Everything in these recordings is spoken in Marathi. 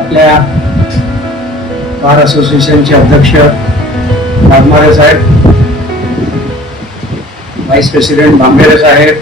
आपल्या बार असोसिएशनचे अध्यक्ष वाघमारे साहेब, व्हाईस प्रेसिडेंट भांबेरे साहेब,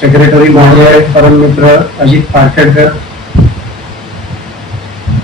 सेक्रेटरी महोदय परम मित्र अजित पारखेडकर,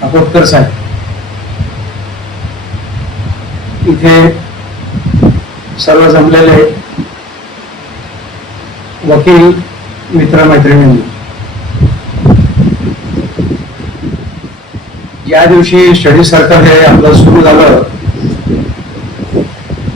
अकोटकर साहेब, इथे सर्व जमलेले वकील मित्र मैत्रिणींनी, ज्या दिवशी स्टडी सर्कल हे आपलं सुरू झालं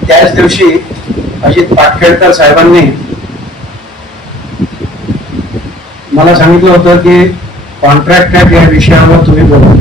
त्याच दिवशी अजित पाटखेडकर साहेबांनी मला सांगितलं होतं की कॉन्ट्रॅक्ट ऍक्ट या विषयावर तुम्ही बोला.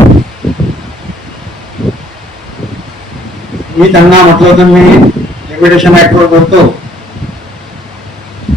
मी त्यांना म्हटलं होतं मी लिमिटेशन ऍक्ट वर बोलतो.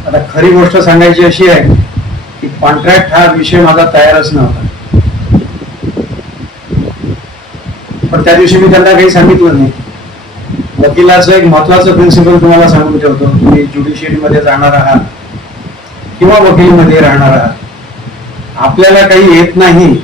आता खरी गोष्ट सांगायची अशी आहे की कॉन्ट्रॅक्ट हा विषय माझा तयारच नव्हता, पण त्या दिवशी मी त्यांना काही सांगितलं नाही. वकिलाचं एक महत्वाचं प्रिन्सिपल तुम्हाला सांगून ठेवतो, तुम्ही ज्युडिशियरीमध्ये जाणार आहात किंवा वकिलीमध्ये राहणार आहात, आपल्याला काही येत नाही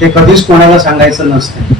ते कधीच कोणाला सांगायचं नसतं.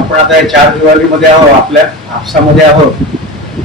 आपण आता 4 दिवाळीमध्ये आहोत, आपल्या आपसामध्ये आहोत,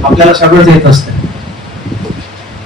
आपल्याला सगळंच येत असतं.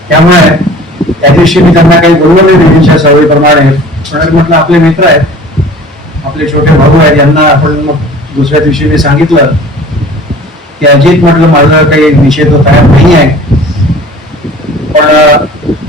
त्यामुळे त्या दिवशी मी त्यांना काही बोललो नाही नेहमीच्या सवयीप्रमाणे, पण म्हटलं आपले मित्र आहेत, आपले छोटे भाऊ आहेत, यांना आपण मग दुसऱ्या दिवशी मी सांगितलं की अजित म्हटलं माझा काही विषय तो तयार नाही आहे, पण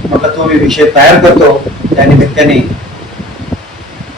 म्हटलं तो मी विषय तयार करतो. त्या निमित्ताने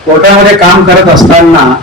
कोर्टामध्ये काम करत असताना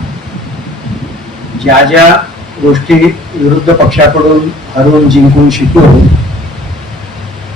ज्या ज्या गोष्टी विरुद्ध पक्षाकडून हरवून जिंकून शिकून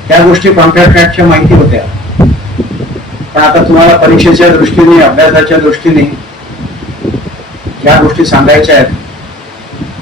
त्या गोष्टी कॉन्ट्रॅक्ट ऍक्टच्या माहिती होत्या, पण आता तुम्हाला परीक्षेच्या दृष्टीने अभ्यासाच्या दृष्टीने ज्या गोष्टी सांगायच्या आहेत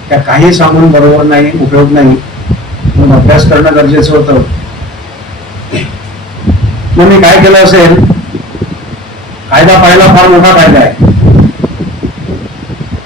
त्या काही सांगून बरोबर नाही, उपयोग नाही, म्हणून अभ्यास करणं गरजेचं होतं. मग मी काय केलं असेल, कायदा पाहिला फार मोठा कायदा आहे,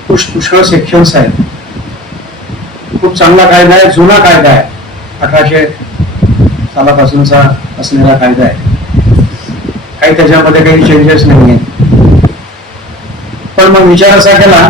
पुष्कळ सेक्शन्स आहेत, खूप चांगला कायदा आहे, जुना कायदा आहे, 1800 सालापासूनचा असलेला कायदा आहे, काही त्याच्यामध्ये काही चेंजेस नाही आहेत. पण मग विचार असा केला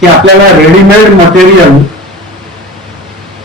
की आपल्याला रेडीमेड मटेरियल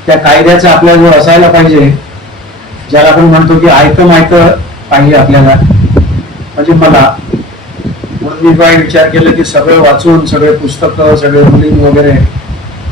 त्या कायद्याचं आपल्याजवळ असायला पाहिजे, ज्याला आपण म्हणतो की आयतं मायतं पाहिजे आपल्याला. म्हणजे मला म्हणून मी काय विचार केला की सगळं वाचून, सगळे पुस्तकं, सगळे रुलिंग वगैरे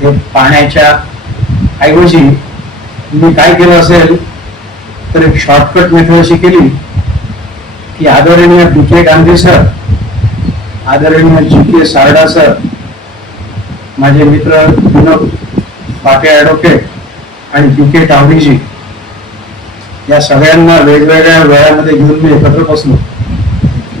हे पाहण्याच्या ऐवजी मी काय केलं असेल तर एक शॉर्टकट मेथड अशी केली की आदरणीय बी.के. गांधी सर, आदरणीय जी.के. सारडा सर, माझे मित्र विनोद पाटे ॲडव्होकेट आणि बी.के. टावडीजी, या सगळ्यांना वेगवेगळ्या वेळामध्ये घेऊन मी एकत्र बसलो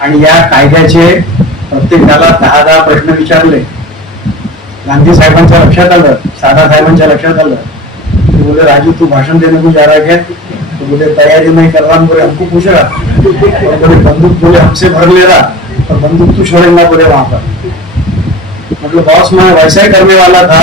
आणि या कायद्याचे प्रत्येकाला 10 प्रश्न विचारले. गांधी साहेबांच्या लक्षात आलं, सादा साहेबांच्या लक्षात आलं. ते बोले राजू तू भाषण देने को जा रहा है? तो बोले तैयारी नहीं कर रहा, बोले हमको पूछ रहा, और बोले बंदूक बोले हमसे भर ले रहा और बंदूक तू छोड़ेगा बोले वहां पर. मतलब बॉस मैं वैसा ही करने वाला था,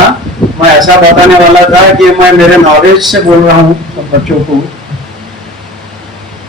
मैं ऐसा बताने वाला था कि मैं मेरे नॉलेज से बोल रहा हूँ सब बच्चों को,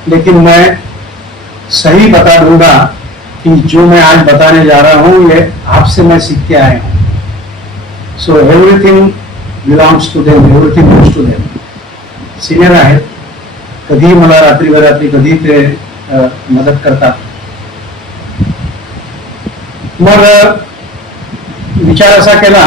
लेकिन मैं सही बता दूंगा कि जो मैं आज बताने जा रहा हूँ ये आपसे मैं सीख के आया हूँ. So everything belongs to them, everything belongs to them. Senior आहेत, कधी मला रात्री बरात्री कधी ते मदत करतात. मग विचार असा केला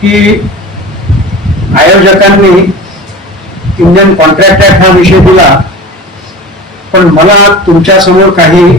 की आयोजकांनी इंडियन कॉन्ट्रॅक्ट ऍक्ट हा विषय दिला, पण मला तुमच्या समोर काही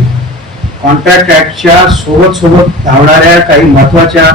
कॉन्ट्रॅक्ट ऍक्टच्या सोबत धावणाऱ्या काही महत्वाच्या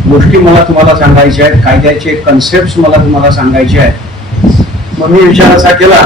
गोष्टी मला तुम्हाला सांगायच्या आहेत, कायद्याचे कन्सेप्ट मला तुम्हाला सांगायचे आहेत. मग मी विचार असा केला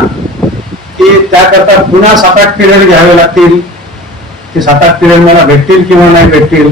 की त्याकरता पुन्हा 7-8 पिरियड घ्यावे लागतील. ते 7-8 पिरियड मला भेटतील किंवा नाही भेटतील,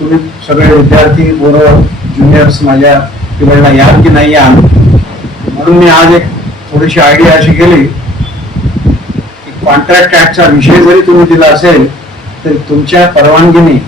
तुम्ही सगळे विद्यार्थी बरोबर ज्युनियर्स माझ्या पिरियडला याल की नाही याल. म्हणून मी आज एक थोडीशी आयडिया अशी केली की कॉन्ट्रॅक्ट ऍक्टचा विषय जरी तुम्ही दिला असेल तरी तुमच्या परवानगीने,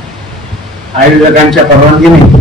आयोजकांच्या परवानगीने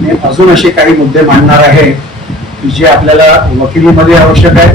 मी अजून असे काही मुद्दे मांडणार आहे की जे आपल्याला वकिलीमध्ये आवश्यक आहेत,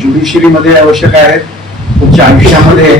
ज्युडिशरीमध्ये आवश्यक आहेत, पुढच्या आयुष्यामध्ये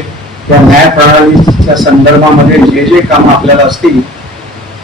त्या न्यायप्रणालीच्या संदर्भामध्ये जे जे कामं आपल्याला असतील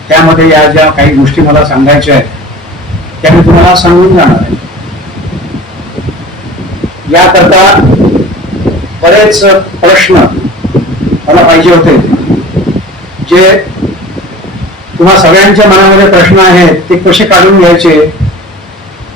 त्यामध्ये या ज्या काही गोष्टी मला सांगायच्या आहेत त्या मी तुम्हाला सांगून जाणार आहे. याकरता बरेच प्रश्न मला पाहिजे होते, जे तुम्हा सगळ्यांच्या मनामध्ये प्रश्न आहेत ते कसे काढून घ्यायचे.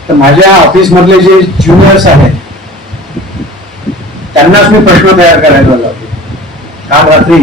तर माझ्या ऑफिस मधले जे ज्युनियर्स आहेत त्यांनाच मी प्रश्न तयार करायला लावले. काल रात्री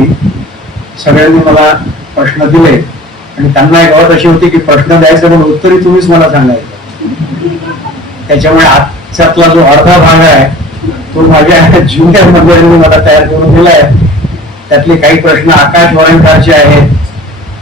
सगळ्यांनी मला प्रश्न दिले आणि त्यांना एक अट अशी होती की प्रश्न द्यायचा पण उत्तरही तुम्हीच मला सांगायचं. त्याच्यामुळे आजच्यातला जो अर्धा भाग आहे तो माझ्या ज्युनियर मंडळींनी मला तयार करून दिलाय. त्यातले काही प्रश्न आकाश वरणकरचे आहेत,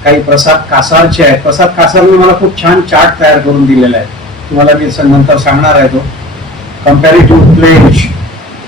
काही प्रसाद कासारचे आहेत. प्रसाद कासारने मला खूप छान चार्ट तयार करून दिलेला आहे, तुम्हाला मी नंतर सांगणार आहे. तो कंपॅरेटिव्ह प्लेज,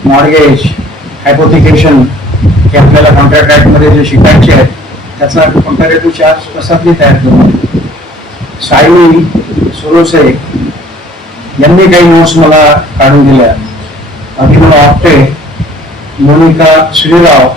मॉर्गेज, हायपोथिकेशन हे आपल्याला कॉन्ट्रॅक्ट ऍक्ट मध्ये जे शिकायचे आहेत त्याचा कंपॅरेटिव्ह चार्ट प्रसादने तयार करून. सायली सुरोसे यांनी काही नोट्स मला काढून दिल्या. अभिनव आपटे, मोनिका श्रीराव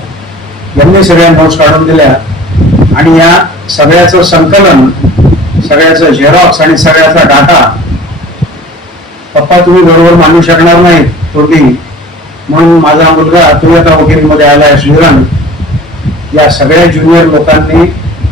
यांनी सगळ्या नोट्स काढून दिल्या. आणि या सगळ्याचं संकलन, सगळ्याचं झेरॉक्स आणि सगळ्याचा डाटा पप्पा तुम्ही बरोबर मांडू शकणार नाही थोडी, म्हणून माझा मुलगा तो एका वकिलीमध्ये आलाय श्रीरंग. या सगळ्या ज्युनियर लोकांनी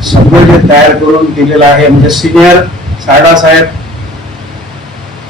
सगळं जे तयार करून दिलेलं आहे, म्हणजे सिनियर सारडा साहेब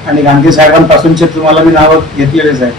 आणि गांधी साहेबांपासूनचे तुम्हाला मी नावं घेतलेलेच आहेत,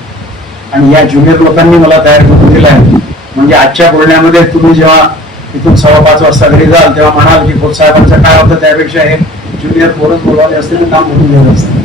आणि या ज्युनियर लोकांनी मला तयार करून दिलं आहे. म्हणजे आजच्या बोलण्यामध्ये तुम्ही जेव्हा इथून 5:15 वाजता घरी जाल तेव्हा म्हणाल की खोत साहेबांचं काय होतं, त्यापेक्षा हे ज्युनियर पोरच बोलवाले असते ते काम म्हणून घेत असते.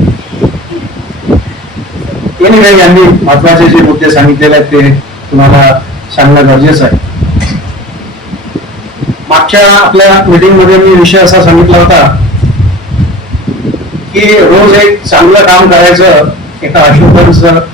यांनी महत्वाचे जे मुद्दे सांगितलेले आहेत ते तुम्हाला सांगणं गरजेचं आहे. मागच्या आपल्या मीटिंग मध्ये मी विषय असा सांगितला होता की रोज एक चांगलं काम करायचं, एका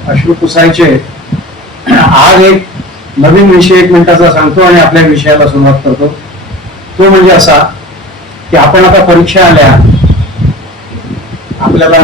अश्रू पुसायचे. आज एक नवीन विषय 1 मिनिटाचा सांगतो आणि आपल्या विषयाला सुरुवात करतो. तो म्हणजे असा की आपण आता परीक्षा आल्या, आपल्याला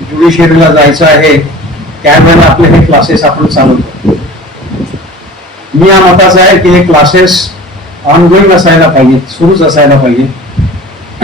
ज्युडिशियरीला जायचं आहे, त्यावेळेला आपले हे क्लासेस आपण चालवतो. मी या मताचा आहे की हे क्लासेस ऑनगोईंग असायला पाहिजेत, सुरूच असायला पाहिजे.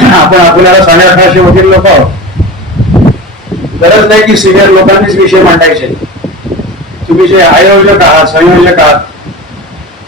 आपण आपल्याला 1850 वकील लोक आहोत, गरज नाही की सिनियर लोकांनीच विषय मांडायचे. तुम्ही जे आयोजक आहात, संयोजक आहात,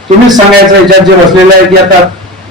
तुम्हीच सांगायचं याच्यात जे बसलेलं आहे की आता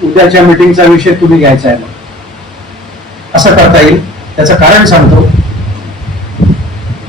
उद्याच्या मीटिंगचा विषय तुम्ही घ्यायचा आहे. मग असं करता येईल. त्याचं कारण सांगतो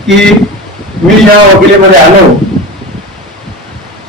की मी जेव्हा वकिलीमध्ये आलो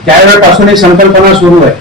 त्यावेळेपासून एक संकल्पना सुरू आहे.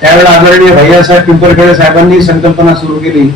त्यावेळेला आदरणीय भैयासाहेब पिंपरखेडे साहेबांनी संकल्पना सुरू केली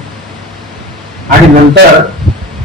आणि नंतर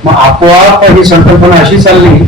मग आपोआप ही संकल्पना अशी चालली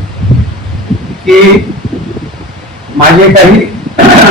की माझे काही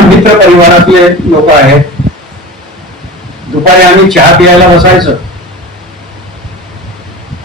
मित्र परिवारातले लोक आहेत, दुपारी आम्ही चहा प्यायला बसायचं.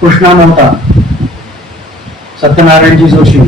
कृष्णा मोहता, सत्यनारायणजी जोशी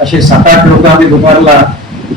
असे 7-8 लोक आम्ही दुपारला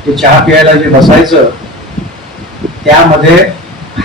ते चहा प्यायला जे बसायचं त्यामध्ये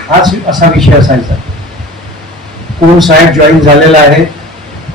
हाच असा विषय असायचा. कोण साहेब जॉईन झालेला आहे,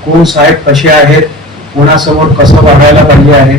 कोण साहेब कसे आहेत, कोणासमोर कसं वागायला पाहिजे आहे,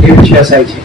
हे विषय असायचे.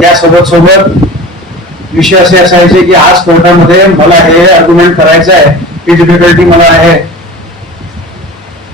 त्यासोबत सोबत विषय असे असायचे की आज कोर्टामध्ये मला हे आर्ग्युमेंट करायचं आहे, ही डिफिकल्टी मला आहे.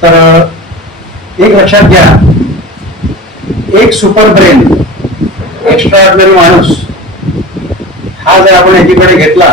तर एक लक्षात घ्या, एक सुपर ब्रेन, एक्स्ट्राऑर्डिनरी माणूस हा जर आपण एकीकडे घेतला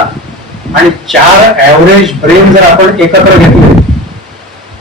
आणि 4 ऍव्हरेज ब्रेन जर आपण एकत्र घेतले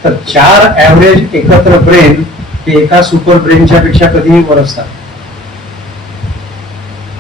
तर 4 ऍव्हरेज एकत्र ब्रेन हे एका सुपर ब्रेनच्या पेक्षा कधीही वर असतात.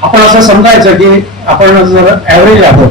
आपण असं समजायचं की आपण जर ऍव्हरेज आहोत,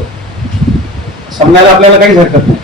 समजायला आपल्याला काहीच हरकत नाही.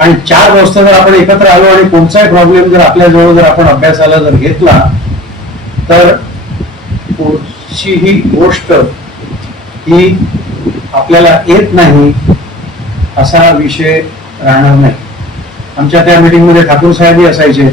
आणि 4 दोस्त जर आपण एकत्र आलो आणि कोणताही प्रॉब्लेम जर आपल्या जवळ जर आपण अभ्यासाला जर घेतला तर कोणतीही गोष्ट ही आपल्याला येत नाही असा विषय राहणार नाही. आमच्या त्या मीटिंग मध्ये ठाकूर साहेबही असायचे,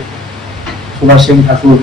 सुभाषसिंग ठाकूर.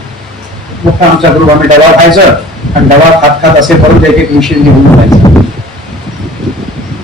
मोठा आमचा ग्रुप, आम्ही डबा खायचं आणि डबा खात खात असे परत एक विषय निघून जायचा.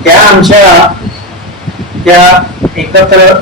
त्या आमच्या त्या एकत्र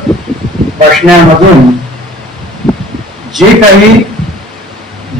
बसण्यामधून जे काही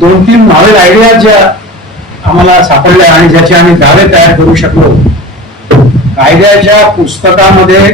2-3 नॉवेल आयडिया ज्या आम्हाला सापडल्या आणि ज्याचे आम्ही दावे तयार करू शकलो. कायद्याच्या पुस्तकामध्ये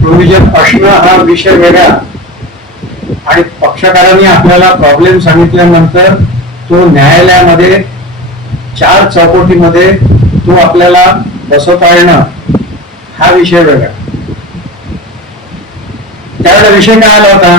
प्रोव्हिजन असणं हा विषय वेगळा, आणि पक्षकारांनी आपल्याला प्रॉब्लेम सांगितल्यानंतर तो न्यायालयामध्ये 4 चौकटीमध्ये तो आपल्याला बसवता येणं हा विषय वेगळा. त्यावेळेला विषय काय आला होता,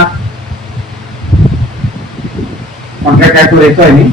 कॉन्ट्रॅक्ट ऍक्टवर येतोय मी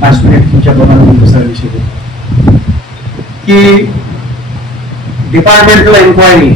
5 मिनिट तुमच्या बरोबर दुसरा विषय देतो की डिपार्टमेंटल एन्क्वायरी.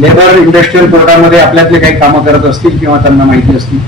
लेबर इंडस्ट्रियल कोर्टामध्ये आपल्यातले काही कामं करत असतील किंवा त्यांना माहिती असतील,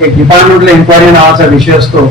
एक डिपार्टमेंटल एन्क्वायरी नावाचा विषय असतो.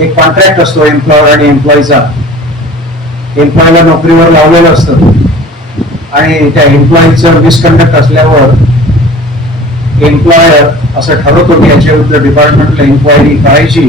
एक कॉन्ट्रॅक्ट असतो एम्प्लॉयर आणि एम्प्लॉईचा. एम्प्लॉयला नोकरीवर लावलेलं असतं आणि त्या एम्प्लॉईचं मिसकंडक्ट असल्यावर एम्प्लॉयर असं ठरवतो की याच्या विरुद्ध डिपार्टमेंटल एन्क्वायरी करायची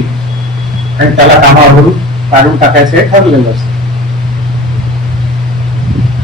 आणि त्याला कामावरून काढून टाकायचं हे ठरलेलं असतं.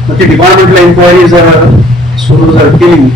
मग ती डिपार्टमेंटल एन्क्वायरी जर सुरू जर केली,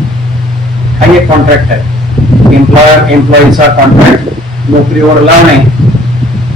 हा एक कॉन्ट्रॅक्ट आहे. एम्प्लॉयर एम्प्लॉईचा कॉन्ट्रॅक्ट नोकरीवर लावणे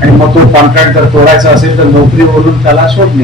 आणि मग तो कॉन्ट्रॅक्ट जर तोडायचा असेल तर नोकरीवरून त्याला सोडणे.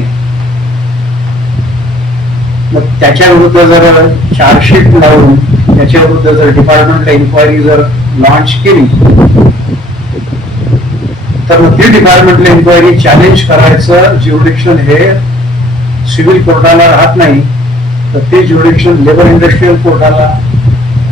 मग त्याच्या विरुद्ध जर चार्जशीट लावून त्याच्या विरुद्ध जर डिपार्टमेंटल एन्क्वायरी जर लॉन्च केली तर मग ती डिपार्टमेंटल एन्क्वायरी चॅलेंज करायचं ज्युरिडिक्शन हे सिव्हिल कोर्टाला राहत नाही, तर ते ज्युरिडिक्शन लेबर इंडस्ट्रियल कोर्टाला,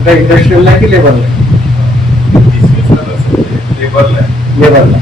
इंडस्ट्रियलला की लेबरला, लेबरला.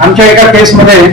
आमच्या एका केसमध्ये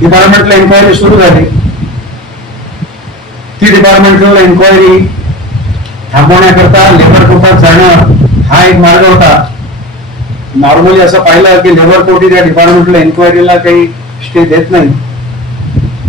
डिपार्टमेंटल एन्क्वायरी सुरू झाली. ती डिपार्टमेंटल एन्क्वायरी थांबवण्याकरता लेबर कोर्टात जाणं हा एक मार्ग होता. नॉर्मली असं पाहिलं की लेबर कोर्ट त्या डिपार्टमेंटल एन्क्वायरीला काही स्टे देत नाही.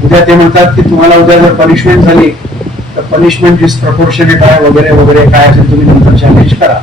उद्या ते म्हणतात की तुम्हाला उद्या जर पनिशमेंट झाली तर पनिशमेंट डिस्प्रपोर्शनेट आहे वगैरे वगैरे, काय असेल तुम्ही नंतर चॅलेंज करा.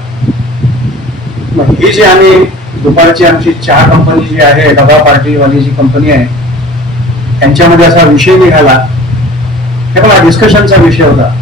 मग ही जी आम्ही दुपारची आमची चहा कंपनी जी आहे, डबा पार्टीवाली जी कंपनी आहे, त्यांच्यामध्ये असा विषय निघाला. हे बघा डिस्कशनचा विषय होता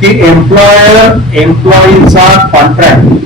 की एम्प्लॉयर एम्प्लॉईचा कॉन्ट्रॅक्ट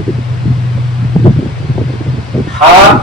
हा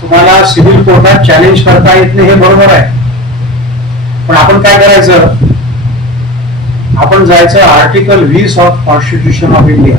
तुम्हाला सिव्हिल कोर्टात चॅलेंज करता येत नाही, हे बरोबर आहे. पण आपण काय करायचं, आपण जायचं article 20 of constitution of India.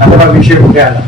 आता विषय कुठे आला,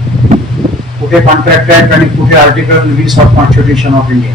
कुठे कॉन्ट्रॅक्ट ऍक्ट आणि कुठे article 20 of constitution of India.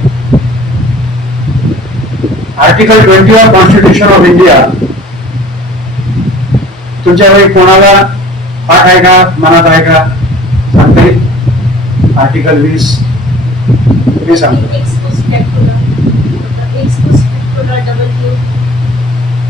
Article 20 of constitution of India तुमच्या वेळी कोणाला पाठ आहे का, मनात आहे का, सांगता येईल? आर्टिकल 20 मी सांगतो.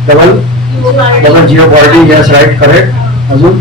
Double jeopardy, yes right, correct. अजून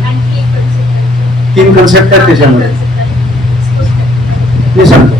3 कन्सेप्ट आहेत त्याच्यामध्ये, मी सांगतो,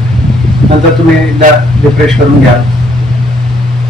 नंतर तुम्ही एकदा रिफ्रेश करून घ्या.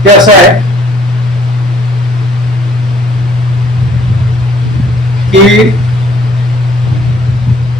ते असं आहे की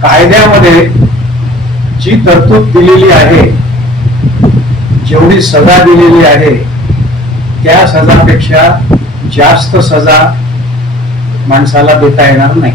कायद्यामध्ये जी तरतूद दिलेली आहे, जेवढी सजा दिलेली आहे त्या सजापेक्षा जास्त सजा माणसाला देता येणार नाही.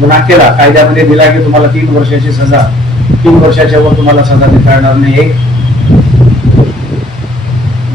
गुन्हा केला, कायद्यामध्ये दिला की तुम्हाला 3 वर्षाची सजा, 3 वर्षाच्या वर तुम्हाला सजा देता येणार नाही. एक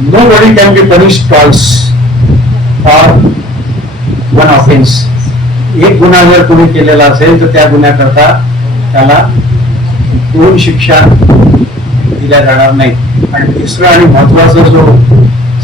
nobody can be punished twice for one offense. एक गुन्हा जर तुम्ही केलेला असेल तर त्या गुन्ह्याकरता त्याला 2 शिक्षा दिल्या जाणार नाही. आणि तिसरा आणि महत्वाचा जो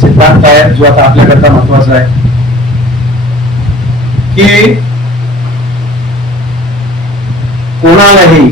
सिद्धांत आहे, जो आता आपल्याकरता महत्वाचा आहे, की कोणालाही,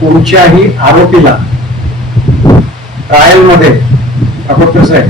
कोणत्याही आरोपीला ट्रायल मध्ये, आपण कसं आहे,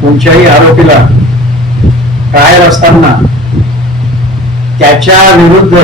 कोणत्याही आरोपीला ट्रायल असताना त्याच्या विरुद्ध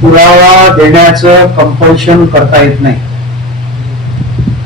पुरावा देण्याचं कंपल्शन करता येत नाही.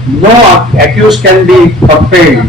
No accused can be compelled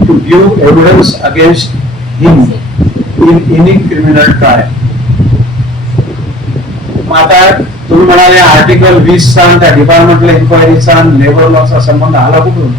to give evidence against him in any criminal trial. मग आता तुम्ही म्हणाले आर्टिकल 20 चा त्या डिपार्टमेंटल एन्क्वायरीचा लेबर लॉचा संबंध आला कुठून?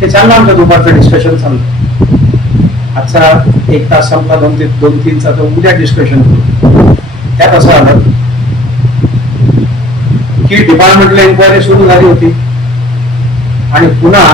हे चाललं आमचं दुपारचं डिस्कशन चाललं. आजचा 1 तास संपला, 2-3चा तर उद्या डिस्कशन करू. त्यात असं आलं की डिपार्टमेंटल एन्क्वायरी सुरू झाली होती आणि पुन्हा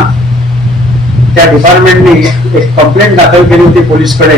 त्या डिपार्टमेंटनी एक कंप्लेंट दाखल केली होती पोलीसकडे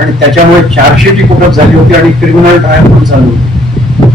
आणि त्याच्यामुळे चार्जशीट कुठं झाली होती आणि क्रिमिनल ट्रायल पण चालू होती.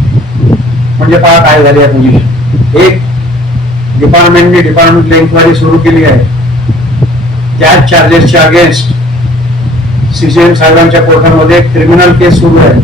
म्हणजे पहा काय झाली आहे पोझिशन. एक डिपार्टमेंटने डिपार्टमेंटल एन्क्वायरी सुरू केली आहे, त्याच चार्जेसच्या अगेन्स्ट सीसीएम साहेबांच्या कोर्टामध्ये क्रिमिनल केस सुरू आहे.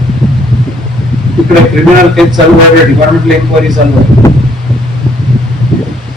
तिकडे क्रिमिनल केस चालू आहे, डिपार्टमेंटल एन्क्वायरी चालू आहे.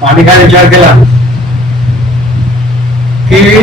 आम्ही काय विचार केला की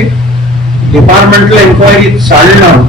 डिपार्टमेंटल एन्क्वायरी चालणं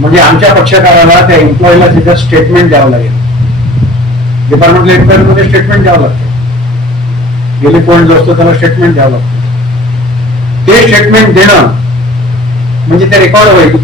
म्हणजे आमच्या पक्षकाराला त्या एम्प्लॉईला तिथं स्टेटमेंट द्यावं लागेल. डिपार्टमेंटल एन्क्वायरी मध्ये स्टेटमेंट द्यावं लागतं. गेली पॉईंट जो असतो त्याला स्टेटमेंट द्यावं लागतं. ते स्टेटमेंट देणं म्हणजे ते रेकॉर्ड होईल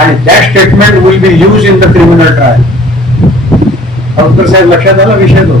आणि that statement will be use in the criminal trial. Doctor साहेब लक्षात आला विषय तो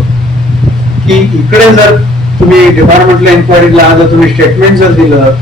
की इकडे जर तुम्ही डिपार्टमेंटल एन्क्वायरीला जर तुम्ही स्टेटमेंट जर दिलं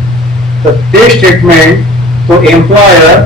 तर ते स्टेटमेंट तो एम्प्लॉयर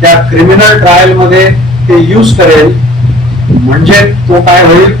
त्या क्रिमिनल ट्रायल मध्ये ते यूज करेल. म्हणजे तो काय होईल,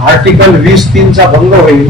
आर्टिकल 20(3) चा भंग होईल.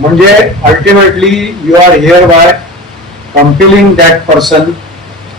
म्हणजे ultimately you are here by compelling that person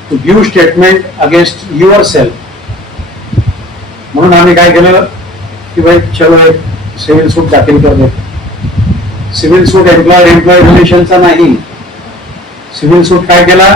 to give statement against yourself. म्हणून आम्ही काय केलं की भाई चलो एक सिव्हिल सूट दाखल कर दे. सिव्हिल सूट एम्प्लॉयर रिलेशनचा नाही. सिव्हिल सूट काय केला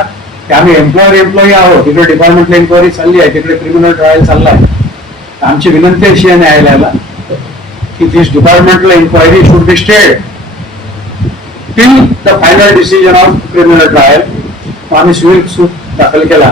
की आम्ही एम्प्लॉई आहोत, तिकडे डिपार्टमेंटल एन्क्वायरी चालली आहे, तिकडे क्रिमिनल ट्रायल चालला आहे. आमची विनंती अशी आहे न्यायालयाला की this departmental enquiry should be stayed till the final decision of criminal trial. आम्ही सिव्हिल सूट दाखल केला.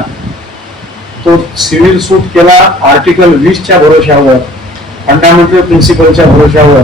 तो सिव्हिल सूट केला आर्टिकल 20 भरोशावर, फंडामेंटल प्रिन्सिपलच्या भरोशावर.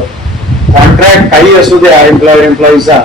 कॉन्ट्रॅक्ट काही असू द्या एम्प्लॉईचा,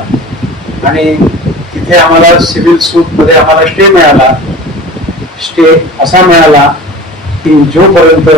आणि तिथे आम्हाला सिव्हिल सूट मध्ये आम्हाला स्टे मिळाला. स्टे असा मिळाला की जोपर्यंत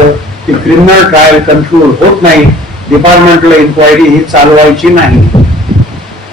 ती क्रिमिनल ट्रायल कन्क्लूड होत नाही डिपार्टमेंटल एन्क्वायरी ही चालवायची नाही.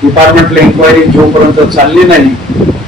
डिपार्टमेंटल एन्क्वायरी जोपर्यंत चालली नाही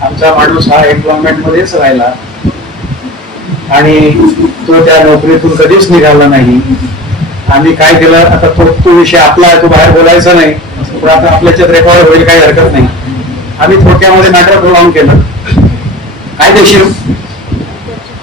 आमचा माणूस हा एम्प्लॉयमेंट मध्येच राहिला आणि तो त्या नोकरीतून कधीच निघाला नाही. आम्ही काय केलं, आता तो विषय आपला आहे, तो बाहेर बोलायचा नाही, पण आता आपल्याच्यात रेकॉर्ड होईल, काही हरकत नाही. आम्ही थोडक्यामध्ये नाटक लावून केलं. कायदेशीर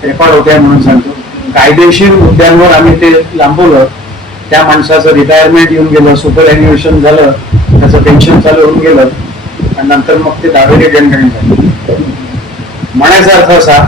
रेकॉर्ड होते म्हणून सांगतो, कायदेशीर मुद्द्यांवर आम्ही ते लांबवलं. त्या माणसाचं रिटायरमेंट येऊन गेलं, सुपर एन्युएशन झालं, त्याचं पेन्शन चालू होऊन गेलं आणि नंतर मग ते दावेरी दंडणी झाले. म्हणायचा अर्थ असा,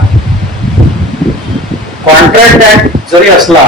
कॉन्ट्रॅक्ट ऍक्ट जरी असला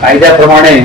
कायद्याप्रमाणे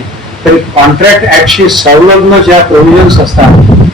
तरी कॉन्ट्रॅक्ट ऍक्टशी संलग्न ज्या प्रोव्हिजन्स असतात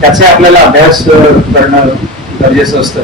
त्याचे आपल्याला अभ्यास करणं गरजेचं असतं.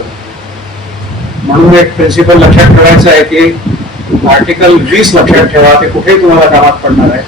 म्हणून एक प्रिन्सिपल लक्षात ठेवायचं आहे की आर्टिकल 20 लक्षात ठेवा, ते कुठेही तुम्हाला कामात पडणार आहे.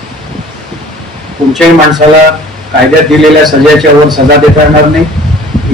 कोणत्याही माणसाला कायद्यात दिलेल्या सजाच्या वर सजा देता येणार नाही.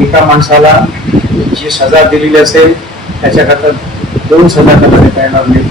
एका माणसाला जी सजा दिलेली असेल त्याच्याकरता 2 सजा त्याला देता येणार नाही.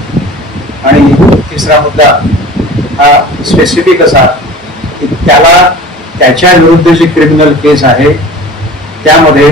आणि तिसरा मुद्दा हा स्पेसिफिक असा की त्याला त्याच्या विरुद्ध जी क्रिमिनल केस आहे त्यामध्ये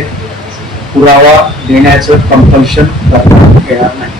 पुरावा देण्याचं कंपल्शन करण्यात येणार नाही.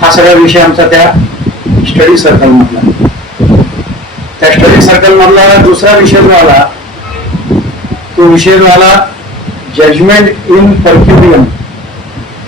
हा सगळा विषय आमचा त्या स्टडी सर्कल मधला. त्या स्टडी सर्कल मधला दुसरा विषय जो आला तो विषय जो आला जजमेंट इन परक्युरियम.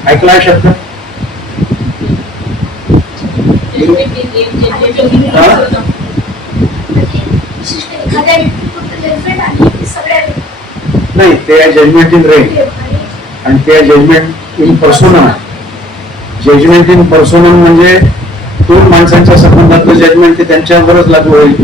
ऐकला शब्द? नाही, ते आहे जजमेंट इन रे आणि ते आहे जजमेंट इन पर्सोनम. जजमेंट इन पर्सोनम म्हणजे 2 माणसांच्या संबंधातलं जजमेंट ते त्यांच्यावरच लागू होईल.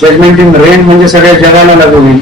जजमेंट इन रेन म्हणजे सगळ्या जगाला लागू होईल.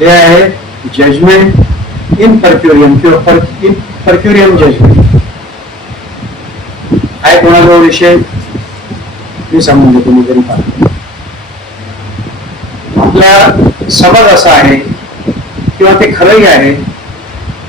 हे आहे जजमेंट इन परक्युरियम किंवा इन परक्युरियम जजमेंट. आहे कोणाजवळ विषय मी सांगून देतो. मी तरी पाहा, आपला समज असा आहे किंवा ते खरंही आहे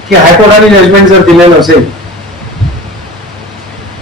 की हायकोर्टाने जजमेंट जर दिलेलं असेल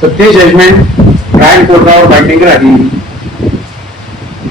तर ते जजमेंट ट्रायल कोर्टावर बाइंडिंग राहील.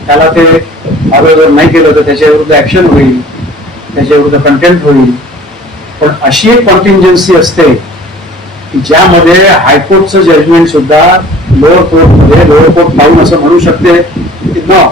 त्याला ते फॉलो जर नाही केलं तर त्याच्या विरुद्ध ऍक्शन होईल. त्याच्या विरुद्ध कंटेम्प्ट होईल. पण अशी एक कॉन्टिंजन्सी असते की ज्यामध्ये हायकोर्टचं जजमेंट सुद्धा लोअर कोर्ट पाहून असं म्हणू शकते की no,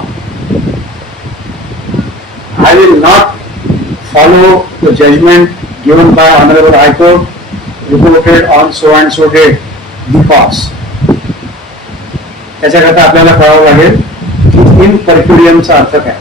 I will not follow the judgment given by honourable high court reported on so and so date because. त्याच्याकरता आपल्याला कळावं लागेल की इन परक्युरियमचा अर्थ काय.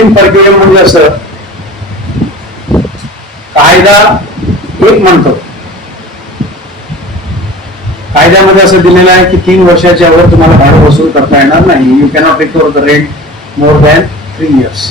इन परक्युरियम म्हणजे असं, कायदा एक म्हणतो, कायद्यामध्ये असं दिलेलं आहे की 3 वर्षाच्या वर तुम्हाला भाडं वसूल करता येणार नाही. You cannot recover the rent more than 3 years.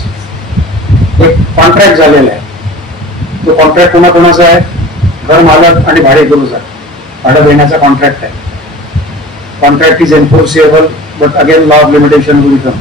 एक कॉन्ट्रॅक्ट झालेला आहे. तो कॉन्ट्रॅक्ट कोणाकोणाचा आहे? घर मालक आणि भाडेकरूचा भाडं देण्याचा कॉन्ट्रॅक्ट आहे. Contract is enforceable but again law of limitation will come.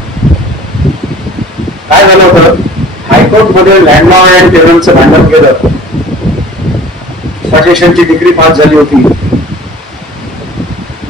काय झालं होतं, हायकोर्टमध्ये लँडलॉर्ड अँड टेनंटचं भांडण केलं. पजेशनची डिग्री पास झाली होती.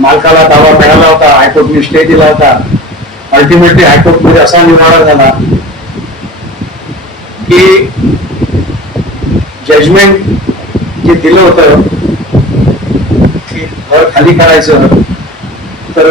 मालकाला दावा मिळाला होता, हायकोर्टने स्टे दिला होता. अल्टिमेटली हायकोर्टमध्ये असा निवाडा झाला की जजमेंट जे दिलं होतं की घर खाली करायचं, तर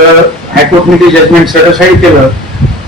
हायकोर्टने ते जजमेंट सॅटिस्फाईड केलं.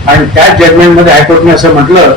आणि त्याच जजमेंटमध्ये हायकोर्टने असं म्हटलं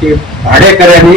की भाडेकऱ्यांनी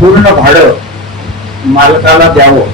पूर्ण भाडं मालकाला द्यावं.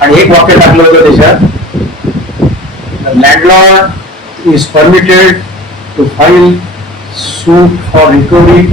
आणि एक वाक्य टाकलं होतं त्याच्यात, landlord is permitted to file suit for recovery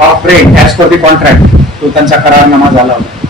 of rent as per the contract. तो त्यांचा करारनामा झाला होता.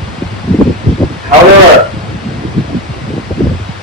हाऊएव्हर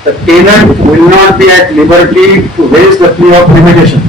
the tenant will not be at liberty to raise the plea of limitation.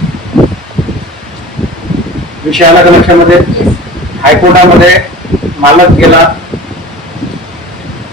विषय आला का लक्षामध्ये? हायकोर्टामध्ये मालक गेला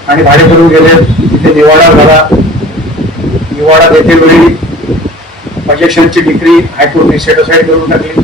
आणि भाडेकरू गेले, तिथे निवाडा झाला. निवाडा देते वेळी पजेशनची डिग्री हायकोर्टने सेटिस्फाईड करून टाकली.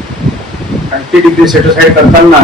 आणि ती डिग्री सेटिस्फाईड करताना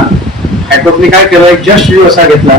हायकोर्टने काय केलं, एक जस्ट व्ह्यू असा घेतला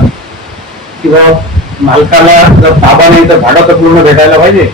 की बाबा मालकाला जर ताबा नाही तर भाडं तर पूर्ण भेटायला पाहिजे.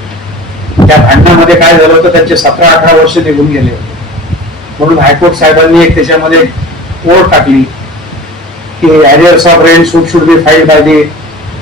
त्या भांडणामध्ये काय झालं होतं, त्यांचे 17-18 वर्ष निघून गेले होते. म्हणून हायकोर्ट साहेबांनी एक त्याच्यामध्ये ओढ टाकली की arrears of rent suit should be filed by the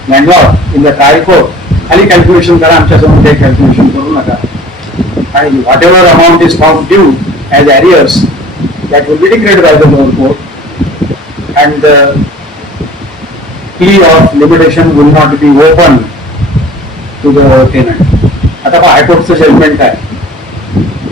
landlord in the trial court. खाली कॅल्क्युलेशन करा, आमच्यासमोर ते कॅल्क्युलेशन करू नका. आणि whatever amount is found due as arrears that will be declared by the lower court and plea of limitation will not be open to the tenant. आता पहा हायकोर्टचं जजमेंट आहे,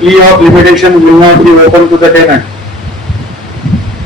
plea of limitation will not be open to the tenant.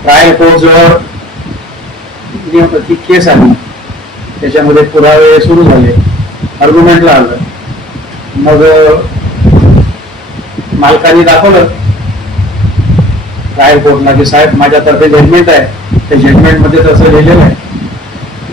Trial court जवळ ती केस आली, त्याच्यामध्ये पुरावे सुरू झाले, आर्ग्युमेंटला आलं. मग मालकाने दाखवलं ट्रायल कोर्टला की साहेब माझ्यातर्फे जजमेंट आहे, त्या जजमेंटमध्ये तसं लिहिलेलं आहे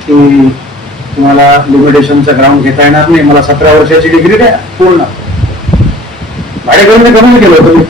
की तुम्हाला लिमिटेशनचा ग्राउंड घेता येणार नाही, मला 17 वर्षाची डिग्री द्या पूर्ण. भाडेकरूने कमी केलं होतं,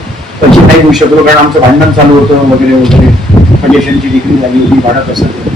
पैसे नाही देऊ शकलो कारण आमचं भांडण चालू होतं वगैरे वगैरे. पजेशनची डिग्री झाली होती, भाडं कसं केलं.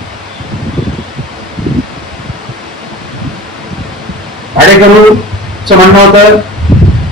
भाडेकरूचं म्हणणं होतं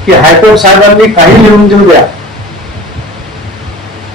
की हायकोर्ट साहेबांनी काही लिहून देऊ द्या.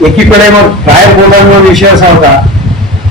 एकीकडे मग ट्रायल कोर्टावर विषय असा होता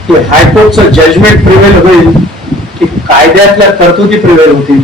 की हायकोर्टचं जजमेंट प्रिव्हेल होईल की कायद्यातल्या तरतुदी प्रिव्हेल होतील.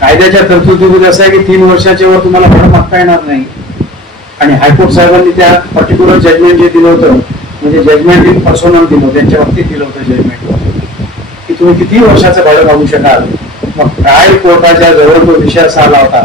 कायद्याच्या तरतुदीमध्ये असं आहे की 3 वर्षाच्या वर तुम्हाला भाडं मागता येणार नाही. आणि हायकोर्ट साहेबांनी त्या पर्टिक्युलर जजमेंट जे दिलं होतं, म्हणजे जजमेंट इन पर्सोनल दिलं, त्यांच्या बाबतीत दिलं होतं जजमेंट की तुम्ही किती वर्षाचं भाडं मागू शकाल. मग ट्रायल कोर्टाच्या जवळ तो विषय असा आला होता,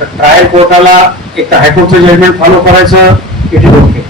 तर ट्रायल कोर्टाला एक तर हायकोर्टचं जजमेंट फॉलो करायचं इट इज ओके,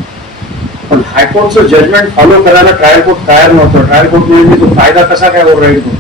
पण हायकोर्टचं जजमेंट फॉलो करायला ट्रायल कोर्ट तयार नव्हतं. ट्रायल कोर्ट म्हणजे तो कायदा कसा काय ओव्हरराईड होतो.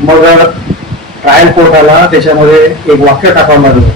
मग ट्रायल कोर्टाला त्याच्यामध्ये एक वाक्य टाकावं लागलं,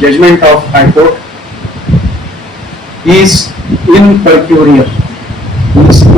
judgment of high court is in per curiam.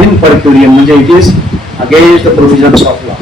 In per curiam म्हणजे it is against the provisions of law.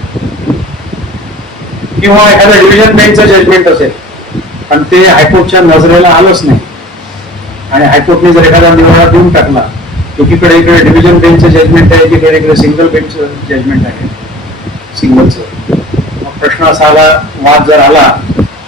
किंवा एखाद्या डिव्हिजन बेंचचं जजमेंट असेल पण ते हायकोर्टच्या नजरेला आलंच नाही आणि हायकोर्टने जर एखादा निवाडा देऊन टाकला, एकीकडे इकडे डिव्हिजन बेंचचं जजमेंट आहे, एकीकडे इकडे सिंगल बेंचचं जजमेंट आहे सिंगलचं. मग प्रश्न असा आला, वाद जर आला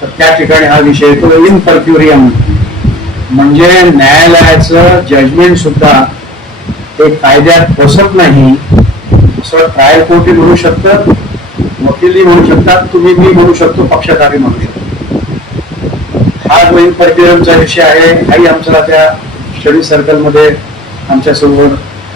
तर त्या ठिकाणी हा विषय येतो इन परक्युरियम. म्हणजे न्यायालयाचं जजमेंट सुद्धा ते कायद्यात बसत नाही असं ट्रायल कोर्टही म्हणू शकतं, वकीलही म्हणू शकतात, तुम्ही मी म्हणू शकतो, पक्षकारही म्हणू शकतो. हा जो इम्पर्टिरमचा विषय आहे हाही आमचा त्या स्टडी सर्कलमध्ये आमच्यासमोर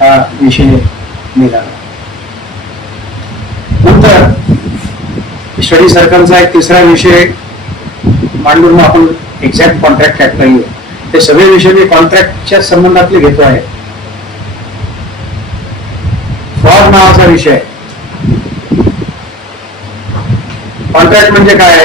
हा विषय निघाला. नंतर स्टडी सर्कलचा एक तिसरा विषय मांडून आपण एक्झॅक्ट कॉन्ट्रॅक्ट ऍक्टला येऊ. ते सगळे विषय मी कॉन्ट्रॅक्टच्या संबंधातले घेतो आहे. फ्रॉड नावाचा विषय. कॉन्ट्रॅक्ट म्हणजे काय?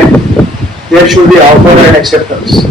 There should be offer and acceptance.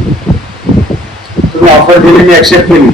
तुम्ही ऑफर दिली, मी ऍक्सेप्ट केली,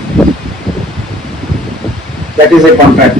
that is a contract.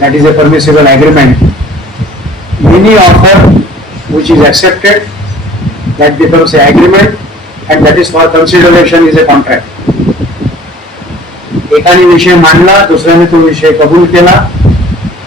That is a permissible agreement. Any offer which is accepted, that becomes an agreement, and that is for consideration is a contract. एकाने विषय मांडला, दुसऱ्याने तो विषय कबूल केला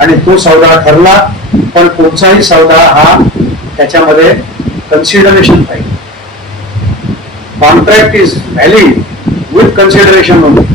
आणि तो सौदा ठरला. पण कोणताही सौदा हा त्याच्यामध्ये कन्सिडरेशन पाहिजे. Contract is valid with consideration only.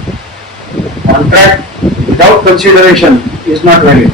Contract without consideration is not valid.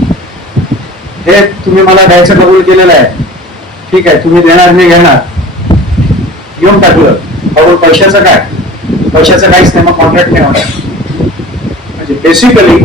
हे तुम्ही मला द्यायचं कबूल केलेलं आहे, ठीक आहे, तुम्ही देणार, मी घेणार, घेऊन टाकलं, बरोबर. पैशाचं काय? पैशाचं काहीच नाही, मग कॉन्ट्रॅक्ट नाही होणार. म्हणजे basically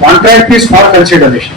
contract is for consideration.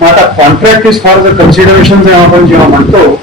मग आता contract is for the consideration जेव्हा म्हणतो,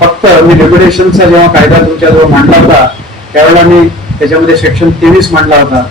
फक्त मी रेग्युलेशनचा जेव्हा कायदा तुमच्याजवळ मांडला होता त्यावेळेला मी त्याच्यामध्ये सेक्शन 23 मांडला होता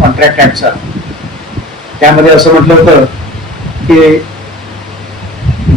कॉन्ट्रॅक्ट ऍक्टचा. त्यामध्ये असं म्हटलं होतं की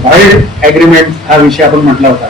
व्हाईड ऍग्रीमेंट हा विषय आपण म्हटला होता.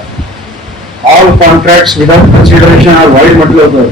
ऑल कॉन्ट्रॅक्ट विदाउट कन्सिडरेशन हा व्हाईड म्हटलं होतं.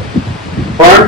पण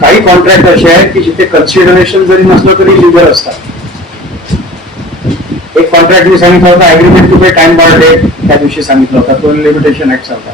काही कॉन्ट्रॅक्ट असे आहेत की जिथे कन्सिडरेशन जरी नसलं तरी लिगल असतात. एक कॉन्ट्रॅक्ट मी सांगितलं होता agreement to pay time bar debt, त्या दिवशी सांगितलं होता, तो लिमिटेशन ऍक्ट होता.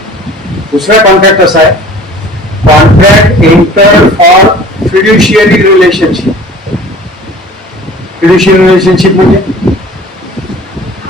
दुसरा कॉन्ट्रॅक्ट असा आहे, contract enter for fiduciary relationship. Fiduciary relationship म्हणजे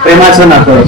प्रेमाचं नातं,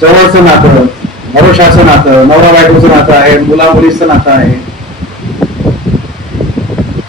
जवळचं नातं, भरोशाचं नातं, नवरा बायकोचं नातं आहे, मुला मुलीचं नातं आहे.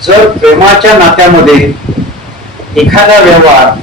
जर प्रेमाच्या नात्यामध्ये एखादा व्यवहार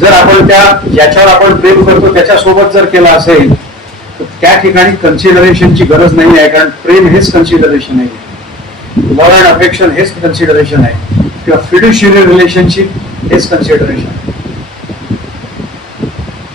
जर आपण त्या ज्याच्यावर आपण प्रेम करतो त्याच्यासोबत जर केला असेल तर त्या ठिकाणी कन्सिडरेशनची गरज नाही आहे, कारण प्रेम हेच कन्सिडरेशन आहे, लव्ह अँड अफेक्शन हेच कन्सिडरेशन आहे, किंवा फिड्युशियरी रिलेशनशिप हेच कन्सिडरेशन आहे.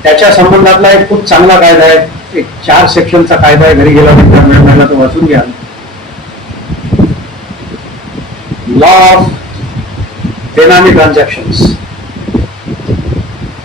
त्याच्या संबंधातला एक खूप चांगला कायदा आहे, एक 4 सेक्शनचा कायदा आहे, घरी गेल्यानंतर मिळाला तो वाचून घ्या. लॉ ऑफ बेनामी ट्रान्झॅक्शन्स.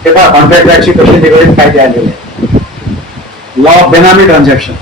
हे पहा कॉन्ट्रॅक्ट ऍक्टची कशी निगडीत कायदे आलेले आहेत. लॉ ऑफ बेनामी ट्रान्झॅक्शन.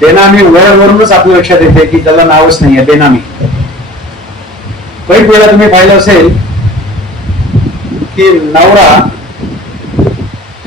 बेनामी वरूनच आपल्या लक्षात येते की त्याला नावच नाहीये, बेनामी. काही वेळा तुम्ही पाहिलं असेल की नवरा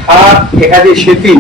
हा एखादी शेती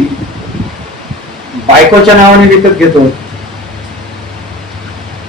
बायकोच्या नावाने विकत घेतो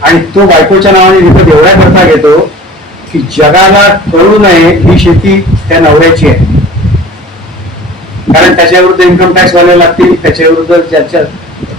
आणि तो बायकोच्या नावाने विकत एवढ्या करता घेतो की जगाला कळू नये ही शेती त्या नवऱ्याची आहे. कारण त्याच्याविरुद्ध इन्कम टॅक्स व्हायला लागतील, त्याच्याविरुद्ध ज्याच्या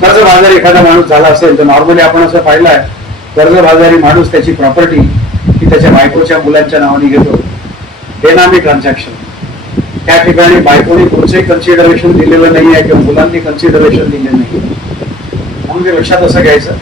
कर्जबाजारी एखादा माणूस झाला असेल तर नॉर्मली आपण असं पाहिलं आहे, कर्जबाजारी माणूस त्याची प्रॉपर्टी ही त्याच्या बायकोच्या मुलांच्या नावाने घेतो. बेनामी ट्रान्झॅक्शन. त्या ठिकाणी बायकोने कोणतेही कन्सिडरेशन दिलेलं नाही आहे किंवा मुलांनी कन्सिडरेशन दिले नाही. म्हणून ते लक्षात असं घ्यायचं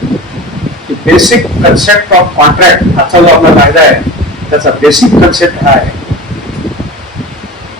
की बेसिक कन्सेप्ट ऑफ कॉन्ट्रॅक्ट आजचा जो आपला कायदा आहे त्याचा बेसिक कन्सेप्ट हा आहे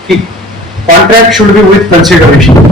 की contract should be with consideration.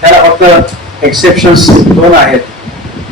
त्याला फक्त एक्सेप्शन्स 2 आहेत.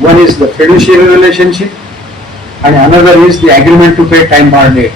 One is the fiduciary relationship आणि another is the agreement to pay time bar debt.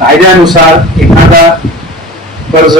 कायद्यानुसार एखादा कर्ज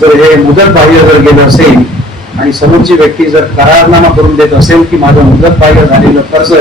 जर हे मुदत बाह्य जर गेलं असेल आणि समोरची व्यक्ती जर करारनामा करून देत असेल की माझं मुदत बाह्य झालेलं कर्ज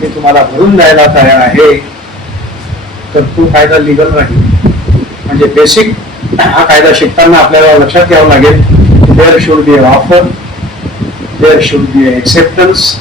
मी तुम्हाला भरून द्यायला तयार आहे, तर तो कायदा लिगल राहील. म्हणजे बेसिक हा कायदा शिकताना आपल्याला लक्षात घ्यावं लागेल there should be offer, there should be acceptance,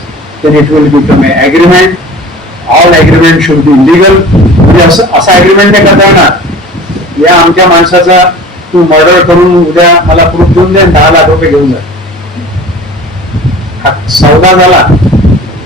then it will become a agreement. All agreement should be legal. म्हणजे असा अग्रीमेंट नाही करता येणार या आमच्या माणसाचा तू मर्डर करून उद्या मला प्रूफ देऊन दे, 10 लाख रुपये घेऊन जा. हा सौदा झाला,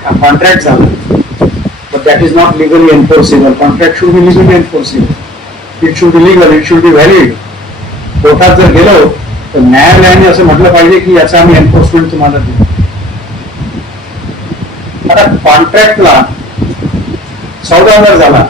हा कॉन्ट्रॅक्ट झाला. But that is not legally enforceable. Contract should be legally enforceable. It should be legal. It should be valid. कोर्टात जर गेलो तर न्यायालयाने असं म्हटलं पाहिजे की याचा आम्ही एन्फोर्समेंट तुम्हाला देऊ. आता कॉन्ट्रॅक्टला सौदा जर झाला,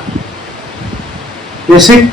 बेसिक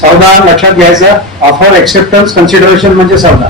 सौदा लक्षात घ्यायचा. ऑफर, एक्सेप्टन्स, कन्सिडरेशन म्हणजे सौदा.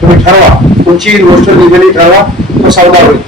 तुम्ही ठरवा, तुमची गोष्ट लिगली ठरवा, तो सौदा होईल.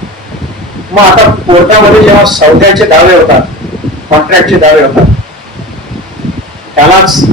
मग आता कोर्टामध्ये जेव्हा सौद्याचे दावे होतात, कॉन्ट्रॅक्टचे दावे होतात, त्यालाच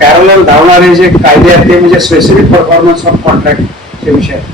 पॅरलल धावणारे जे कायदे आहेत ते म्हणजे स्पेसिफिक परफॉर्मन्स ऑफ कॉन्ट्रॅक्टचे विषय आहेत.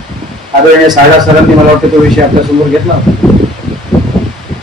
आदरणीय सायडा सरांनी मला वाटतं तो विषय आपल्या समोर घेतला होता.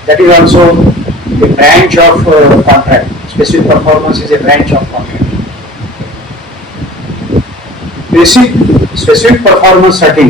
That is also a branch of contract. Specific performance is a branch of contract. Specific performance साठी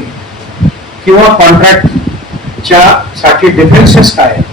किंवा कॉन्ट्रॅक्टच्या साठी डिफरन्सेस काय आहेत?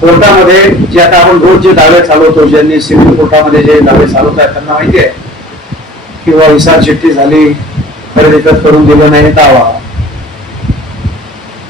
कोर्टामध्ये जे आता आपण रोज जे दावे चालवतो, ज्यांनी सिव्हिल कोर्टामध्ये जे दावे चालवत आहेत त्यांना माहिती आहे, किंवा इसार चिठ्ठी झाली, खरेदी करून दिलं नाही दावा,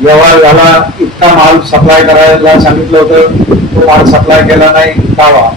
व्यवहार झाला, इतका माल सप्लाय करायला सांगितलं होतं, तो माल सप्लाय केला नाही, दावा.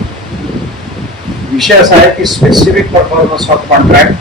विषय असा आहे की स्पेसिफिक परफॉर्मन्स ऑफ कॉन्ट्रॅक्ट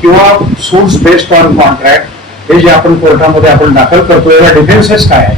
किंवा सूट्स बेस्ड ऑन कॉन्ट्रॅक्ट हे जे आपण कोर्टामध्ये आपण दाखल करतो, याला डिफेन्सेस काय आहे,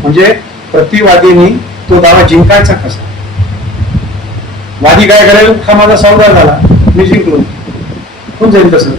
म्हणजे प्रतिवादींनी तो दावा जिंकायचा कसा. वादी काय करेल, हा माझा सौदा झाला, मी जिंकलो, होऊन जाईल तसं.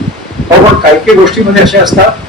पण काही काही गोष्टीमध्ये अशा असतात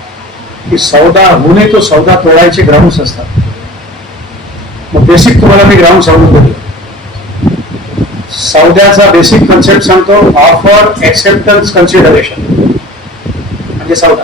की सौदा होणे तो सौदा तोडायचे ग्राउंड्स असतात. मग बेसिक तुम्हाला मी ग्राउंड सांगून देतो. सौद्याचा बेसिक कन्सेप्ट सांगतो, ऑफर, एक्सेप्टन्स, कन्सिडरेशन म्हणजे सौदा.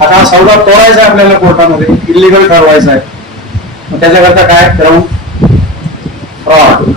आता हा सौदा तोडायचा आहे आपल्याला कोर्टामध्ये, इलिगल ठरवायचा आहे. मग त्याच्याकरता काय ground, fraud,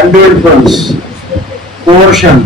undue influence, coercion,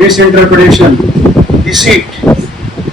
misinterpretation, deceit,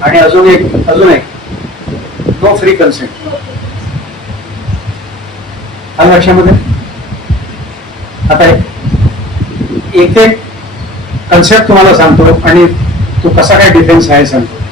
आणि अजून एक नो फ्री कन्सेंट. हा लक्षामध्ये. आता एक एक कन्सेप्ट तुम्हाला सांगतो आणि तो कसा काय डिफेन्स आहे सांगतो.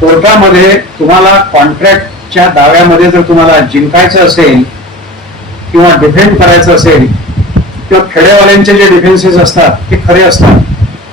कोर्टामध्ये तुम्हाला कॉन्ट्रॅक्टच्या दाव्यामध्ये जर तुम्हाला जिंकायचं असेल किंवा डिफेंड करायचं असेल, किंवा खेडेवाल्यांचे जे डिफेन्सेस असतात ते खरे असतात,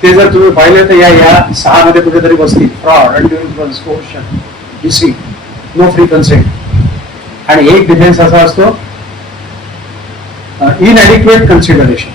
ते जर तुम्ही पाहिले तर या 6 मध्ये कुठेतरी बसतील. Fraud, undue influence, coercion, deceit, no free consent. आणि एक डिफेन्स असा असतो, इनएडिक्वेट कन्सिडरेशन.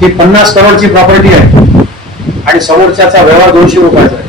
ही 50 करोडची प्रॉपर्टी आहे आणि समोरच्याचा व्यवहार 200 रुपयाचा आहे.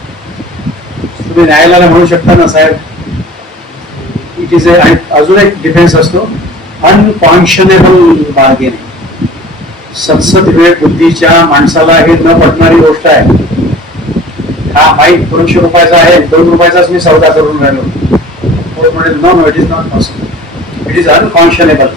तुम्ही न्यायालयाला म्हणू शकता ना साहेब, इट इज आणि अजून एक डिफेन्स असतो, अनकॉन्शनेबल बार्गेनिंग. सत्सद विवेक बुद्धीच्या माणसाला हे न पटणारी गोष्ट आहे. हा माईक 200 रुपयाचा आहे, 2 रुपयाचाच मी सौदा करून राहिलो. No, it is not possible. It is unconscionable.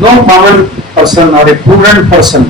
No common person or a prudent person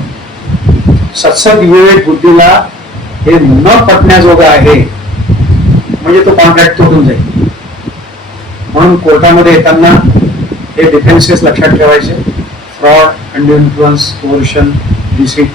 सत्सद विवेक बुद्धीला हे न पटण्याजोगं आहे, म्हणजे तो कॉन्ट्रॅक्ट तुटून जाईल. म्हणून कोर्टामध्ये येताना हे डिफेन्सेस लक्षात ठेवायचे. Fraud, undue influence, coercion, deceit.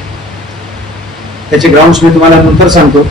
त्याचे ग्राउंड्स मी तुम्हाला नंतर सांगतो.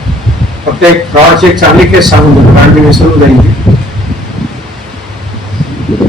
फक्त एक फ्रॉडची एक चांगली केस सांगून देतो, कारण मी विसरून जाईल.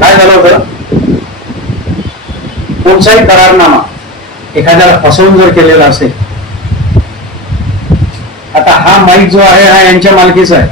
काय झालं होतं, कोणताही करारनामा एखाद्याला फसवून जर केलेला असेल, आता हा माईक जो आहे हा यांच्या मालकीचा आहे,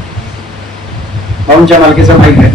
भाऊंच्या मालकीचा माईक आहे.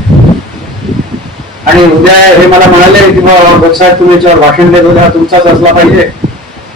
आणि उद्या हे मला म्हणाले की बाबा साहेब तुम्ही याच्यावर भाषण देत होता, तुमचाच असला पाहिजे,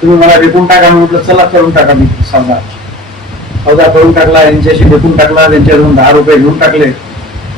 तुम्ही मला विकून टाका. म्हटलं चला करून टाका. मी सौदा करून टाकला, यांच्याशी विकून टाकला, त्यांच्याकडून 10 रुपये घेऊन टाकले.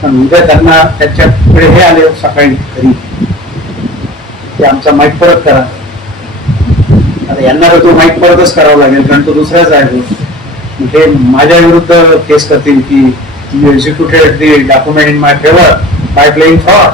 पण उद्या त्यांना त्याच्याकडे हे आले सकाळी घरी की आमचा माईक परत करा. आता यांना तर तो माईक परतच करावा लागेल, कारण तो दुसऱ्याच आहे. हे माझ्या विरुद्ध केस करतील की you executed the document in my favour by playing fraud,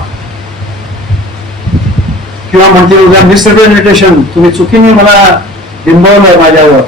किंवा म्हणतील उद्या मिसरिप्रेझेंटेशन, तुम्ही चुकीने मला बिंबवलं माझ्यावर.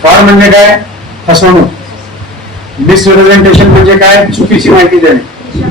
फ्रॉड म्हणजे काय, फसवणूक. मिसरिप्रेझेंटेशन म्हणजे काय, चुकीची माहिती देणे.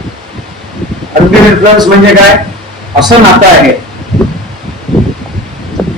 अनड्यू इन्फ्लुअन्स म्हणजे काय, असं नातं आहे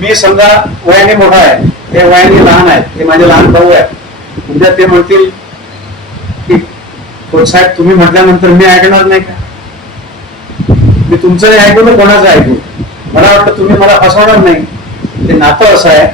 मी समजा वयाने मोठा आहे, ते वयाने लहान आहेत, ते माझे लहान भाऊ आहेत. उद्या ते म्हणतील की साहेब तुम्ही म्हटल्यानंतर मी ऐकणार नाही का? मी तुमचं नाही ऐकू तर कोणाचं ऐकू? मला वाटतं तुम्ही मला फसवणार नाही. ते नातं असं आहे.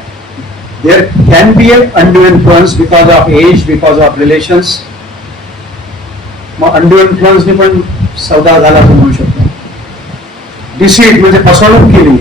There can be undue influence because of age, because of relations. मग अनड्यू इन्फ्लुअन्सने पण सौदा झाला असं म्हणू शकतो. डिसीट म्हणजे फसवणूक केली,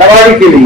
लवाडी केली.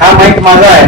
हा माईक माझा आहे,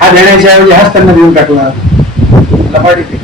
हा देण्याच्या ऐवजी हाच त्यांना देऊन टाकला, लवाडी केली.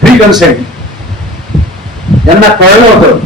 Free consent. ज्यांना कळलं होतं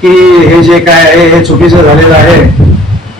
की हे जे काय आहे हे चुकीचं झालेलं आहे,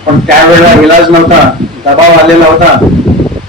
पण त्यावेळेला इलाज नव्हता, दबाव आलेला होता,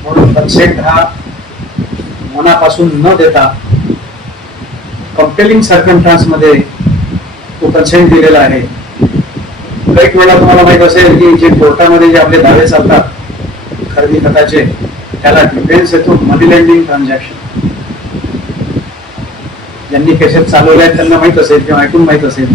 म्हणून कन्सेंट हा मनापासून न देता कंपेलिंग सर्कमस्टान्स मध्ये तो कन्सेंट दिलेला आहे. एक वेळा तुम्हाला माहित असेल की जे कोर्टामध्ये जे आपले दावे चालतात खरेदी खताचे, त्याला डिफेन्स येतो मनी लेंडिंग ट्रान्झॅक्शन. ज्यांनी केसेस चालवल्या आहेत त्यांना माहित असेल किंवा ऐकून माहित असेल,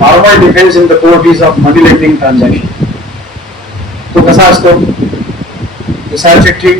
normal defence in the court is of money lending transaction. तो कसा असतो? एसआर चिठ्ठी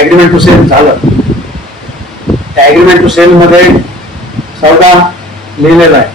ऍग्रीमेंट टू सेल झालं, त्या ऍग्रीमेंट टू सेल मध्ये सौदा लिहिलेला आहे.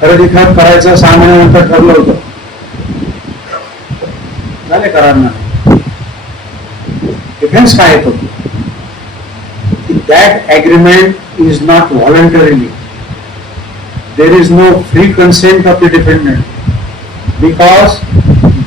खरेदी खत करायचं 6 महिन्यानंतर ठरलं होतं, झाले करार. डिफेन्स काय येतो? That agreement is not voluntarily. There is no free consent of the defendant, because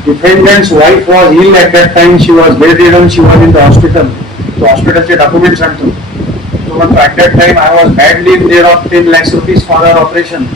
defendant's wife was ill at that time. She was bedridden. She was in the hospital. So hospital चे documents आणतो. So at that time I was badly in need of 10 lakhs rupees for her operation.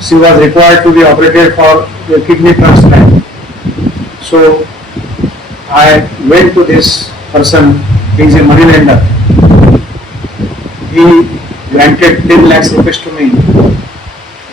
She was required to be operated for the kidney transplant. So I went to this person. He is a money lender. He granted 10 lakhs rupees to me.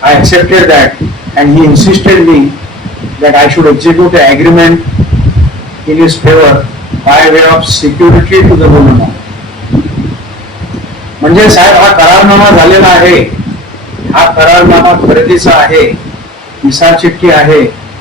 I accepted that, and he insisted me that I should execute an agreement in his favor by way of security to the loan amount. म्हणजे साहेब हा करारनामा झालेला आहे, हा करारनामा खरेदीचा आहे, इसार चिठ्ठी आहे,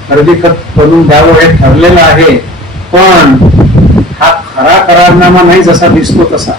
खरेदी खत करून द्यावं हे ठरलेलं आहे, पण हा खरा करारनामा नाही जसा दिसतो तसा.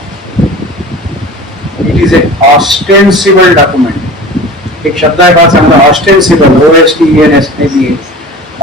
It is a ostensible document. एक शब्द आहे फार चांगला, ऑस्टेन्सिबल. OSTENS.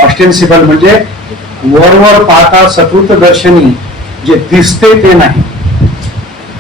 ऑस्टेन्सिबल म्हणजे वरवर पाहता सकृतदर्शनी जे दिसते ते नाही.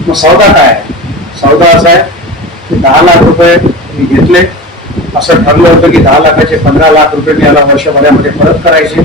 मग सौदा काय? सौदा असा आहे की 10 लाख रुपये मी घेतले, असं ठरलं होतं की 10 लाखाचे 15 लाख रुपये मी याला वर्षभरामध्ये परत करायचे.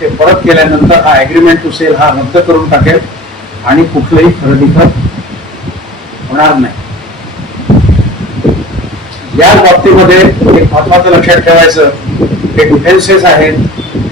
ते परत केल्यानंतर हा ऍग्रीमेंट टू सेल हा रद्द करून टाकेल आणि कुठलंही खरेदी खत होणार नाही. या बाबतीमध्ये एक महत्वाचं लक्षात ठेवायचं, हे डिफेन्सेस आहेत.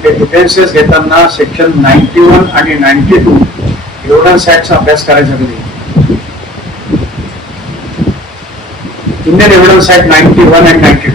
हे डिफेन्सेस घेताना सेक्शन 91 आणि 92 एव्हिडन्स ऍक्टचा अभ्यास करायचा कधी. इंडियन एव्हिडन्स ऍक्ट 91 आणि 92.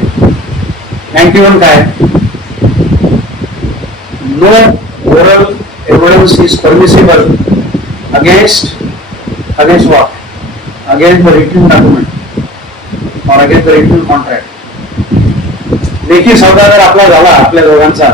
91 काय? No oral evidence is permissible against what? Against the written document or against the written contract. लेखी सौदा जर आपला झाला आपल्या दोघांचा,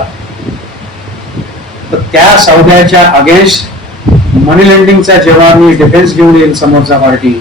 तर त्या सौद्याच्या अगेन्स्ट मनी लेंडिंगचा जेव्हा मी डिफेन्स घेऊन येईल समोरचा पार्टी,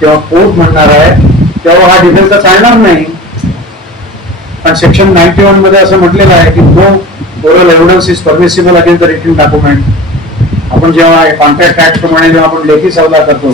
तेव्हा कोर्ट म्हणणार आहे तेव्हा हा डिफेन्स तर चालणार नाही. पण सेक्शन 91 मध्ये असं म्हटलेलं आहे की no oral evidence is permissible against the written document. आपण जेव्हा कॉन्ट्रॅक्ट ऍक्ट प्रमाणे जेव्हा आपण लेखी सौदा करतो,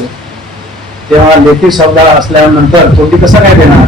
तेव्हा लेखी सौदा असल्यानंतर तोंडी कसा काय देणार?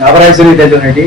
घाबरायचं नाही त्याच्यासाठी.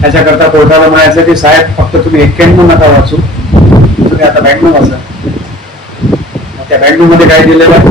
त्याच्याकरता कोर्टाला म्हणायचं की साहेब फक्त तुम्ही 91 नका वाचू, तुम्ही आता 92 वाचा. त्या 92 मध्ये काय दिलेलं आहे?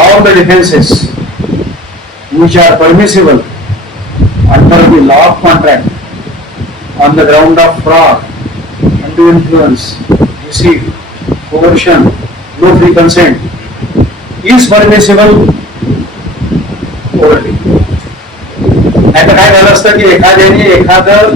All the defences which are permissible under the law of contract on the ground of fraud, undue influence, deceit, coercion, no free consent is permissible orally. आता काय झालं असतं की एखाद्याने एखादं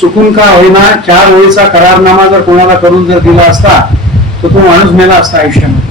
चुकून का होईना 4 ओळीचा करारनामा जर कोणाला करून जर दिला असता तर तो माणूस मेला असता आयुष्यामध्ये.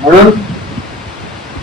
म्हणून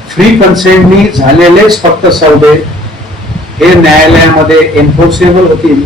फ्री कन्सेंटनी झालेलेच फक्त सौदे हे न्यायालयामध्ये एन्फोर्सेबल होतील,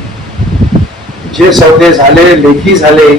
जे सौदे झाले लेखी झाले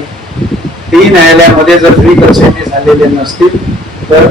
ते न्यायालयामध्ये जर फ्री कन्सेंटने झालेले नसतील तर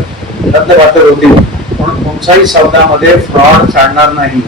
रद्दबातल होतील. म्हणून कोणताही सौदामध्ये फ्रॉड चालणार नाही,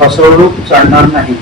फसवणूक चालणार नाही.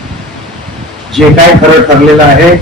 जे काय खरं ठरलेलं आहे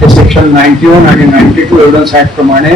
ते सेक्शन 91 आणि 92 एव्हिडन्स ऍक्ट प्रमाणे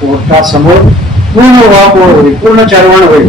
कोर्टासमोर पूर्ण उहापोह होईल, पूर्ण चर्वण होईल,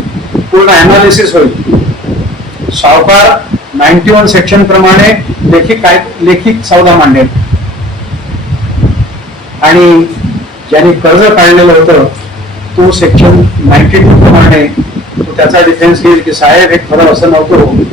पूर्ण अनालिसिस होईल. सावकार 91 सेक्शन प्रमाणे लेखी सौदा मांडेल आणि ज्यांनी कर्ज काढलेलं होतं तो सेक्शन 92 प्रमाणे तो त्याचा डिफेन्स घेईल की साहेब हे खरं असं नव्हतं,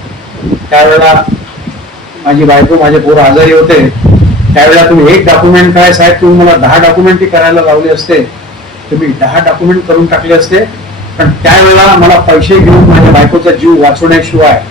त्यावेळेला माझी बायको माझे पोरं आजारी होते, त्यावेळेला तुम्ही एक डॉक्युमेंट काय साहेब तुम्ही मला 10 डॉक्युमेंटही करायला लावले असते, तुम्ही 10 डॉक्युमेंट करून टाकले असते, पण त्यावेळेला मला पैसे घेऊन माझ्या बायकोचा जीव वाचवण्याशिवाय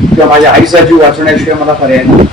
किंवा माझ्या आईचा जीव वाचवण्याशिवाय मला पर्याय नाही.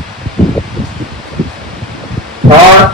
Fraud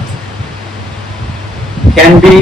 can be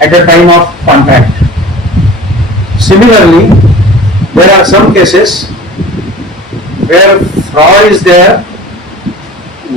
at the time of contract. Similarly, there are some cases where fraud is there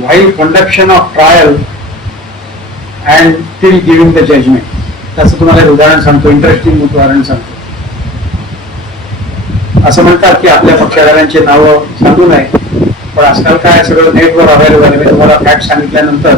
while conduction of trial and till giving the judgment. त्याचं तुम्हाला एक उदाहरण सांगतो, इंटरेस्टिंग उदाहरण सांगतो. असं म्हणतात की आपल्या पक्षकारांची नावं सांगू नये, पण आजकाल काय सगळं नेटवर अवेलेबल आहे. मी तुम्हाला फॅक्ट सांगितल्यानंतर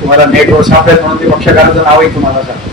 तुम्हाला नेटवर सापडेल म्हणून ते पक्षकाराचं नावही तुम्हाला सांगतो.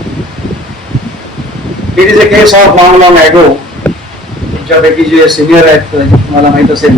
It is a case of long ago. तुमच्यापैकी जे सिनियर आहेत तुम्हाला माहित असेल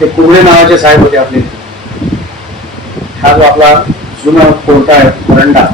ते कुर्ले नावाचे साहेब होते आपले. हा जो आपला जुना कोर्ट आहे वरंडा,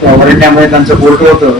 त्या वरंड्यामध्ये त्यांचं कोर्ट होतं.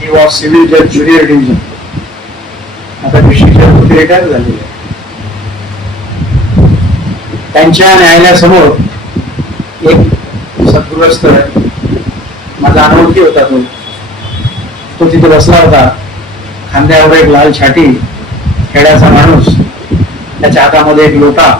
ही वॉज सिव्हिल जज ज्युनियर डिव्हिजन. आता डिस्ट्रिक्ट जज रिटायर झालेले. त्यांच्या न्यायालयासमोर एक सद्गृहस्थ माझा अनोळखी होता, तो तिथे बसला होता. खांद्यावर एक लाल छाटी, खेड्याचा माणूस, त्याच्या हातामध्ये एक लोटा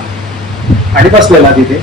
आणि बसलेला तिथे.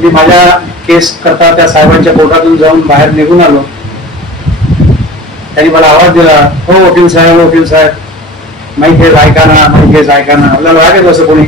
मी माझ्या केस करता त्या साहेबांच्या कोर्टातून जाऊन बाहेर निघून आलो. त्यांनी मला आवाज दिला, हो वकील साहेब, वकील साहेब, माहिती केस ऐका ना, माहिती केस ऐका ना. आपल्याला लागेल असं कोणी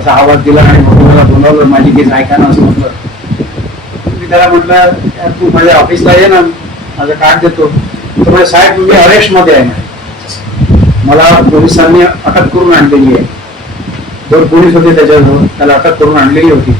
असा आवाज दिला आणि वकिलाला बोलावलं, माझी केस ऐका ना असं म्हटलं. मी त्याला म्हटलं तू माझ्या ऑफिसला ये ना, माझं कार्ड देतो. तर म्हणजे साहेब तुम्ही अरेस्ट मध्ये आहे ना, मला पोलिसांनी अटक करून आणलेली आहे. 2 पोलीस होते त्याच्याजवळ, त्याला अटक करून आणलेली होती.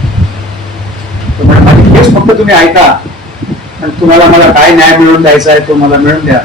तर म्हणजे माझी केस फक्त तुम्ही ऐका आणि तुम्हाला मला काय न्याय मिळवून द्यायचा आहे तो मला मिळून द्या.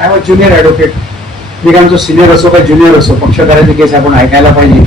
I was junior advocate. मी काय म्हणतो, सिनियर असो का ज्युनियर असो, पक्षकाराची केस आपण ऐकायला पाहिजे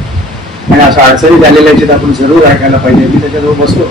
आणि असं अडचणी झालेल्या आहेत आपण जरूर ऐकायला पाहिजे. मी त्याच्याजवळ बसलो.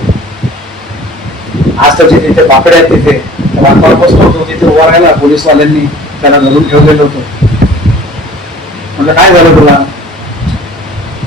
आज तर तिथे बाकडे आहेत, तिथे वाकवावर बसलो होतो. तिथे उभा राहिला, पोलीसवाल्यांनी त्याला धरून ठेवलेलं होतं. म्हटलं काय झालं तुला?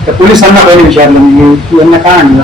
त्या पोलिसांना पहिले विचारलं मी, तू यांना का आणलं?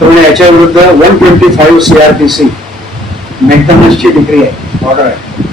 तर म्हणजे याच्या विरुद्ध 125 CRPC मेंटेनन्सची डिग्री आहे, ऑर्डर आहे.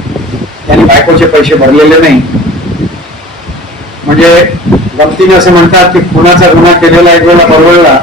त्यांनी बायकोचे पैसे भरलेले नाही. म्हणजे गमतीने असं म्हणतात की खुनाचा गुन्हा केलेला एक वेळेला परवडला,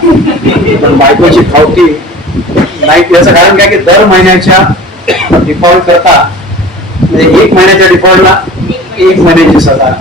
पण बायकोची खावटी नाही. याचं कारण काय की दर महिन्याच्या डिफॉल्ट करता, म्हणजे 1 महिन्याच्या डिफॉल्टला 1 महिन्याची सजा.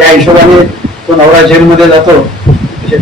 या हिशोबाने तो नवरा जेलमध्ये जातो.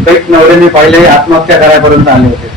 कैक नवऱ्यांनी पाहिले आत्महत्या करायपर्यंत आले होते.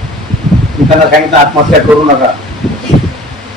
मी त्यांना सांगितलं आत्महत्या करू नका,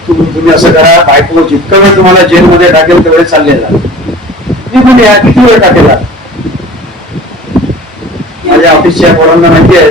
तुम्ही असं करा, बायको जितका वेळ तुम्हाला जेलमध्ये टाकेल तेवढे चालले जा. मी म्हणजे किती वेळ टाकेला? माझ्या ऑफिसच्या पोरांना माहिती आहे,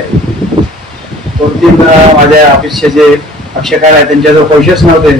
2-3 माझ्या ऑफिसचे जे पक्षकार आहेत त्यांच्याजवळ पैसेच नव्हते.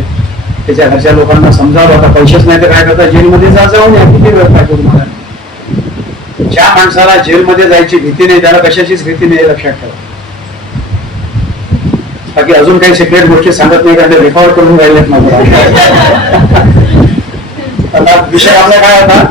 त्याच्या घरच्या लोकांना समजावलं, आता पैसेच नाही तर काय करता, जेलमध्ये जाऊन या, किती वेळ पाहिजे तुम्हाला? ज्या माणसाला जेलमध्ये जायची भीती नाही त्याला कशाचीच भीती नाही, लक्षात ठेवा. बाकी अजून काही सिक्रेट गोष्टी सांगत नाही, कारण रेकॉर्ड करून राहिलेत माझं. आता विषय आपला काय होता,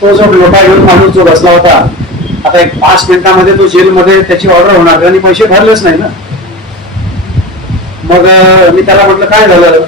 तो जो लोटा घेऊन माणूस जो बसला होता, आता एक 5 मिनिटामध्ये तो जेलमध्ये त्याची ऑर्डर होणार आणि पैसे भरलेच नाही ना. मग मी त्याला म्हटलं काय झालं?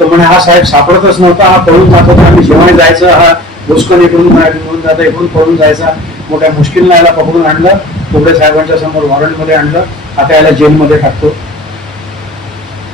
तर म्हणे हा साहेब सापडतच नव्हता, हा पळून जात होता. आम्ही जेव्हा जायचं हा घुसकन इकडून जाता, इकडून पळून जायचा. मोठ्या मुश्किलनं याला पकडून आणलं, कोबडे साहेबांच्या समोर वॉरंटमध्ये आणलं. आता याला जेलमध्ये टाकतो.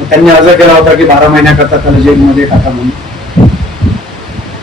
त्यांनी अर्ज केला होता की 12 महिन्याकरता त्याला जेलमध्ये टाका म्हणून.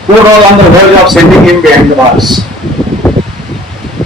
who was on the verge of sending him behind the bars.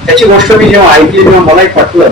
त्याची गोष्ट मी जेव्हा ऐकली तेव्हा मलाही पटलं.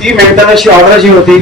ती मेंटेनन्सची ऑर्डर जी होती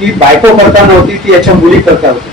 ती बायको करता नव्हती, ती याच्या मुली करता होती.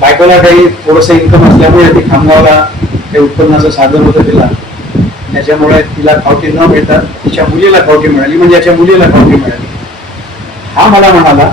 बायकोला काही थोडस इन्कम असल्यामुळे ती खामगावला काही उत्पन्नाचं साधन होतं तिला, त्याच्यामुळे तिला खावटी न मिळता तिच्या मुलीला खावटी मिळाली, म्हणजे याच्या मुलीला खावटी मिळाली. हा मला म्हणाला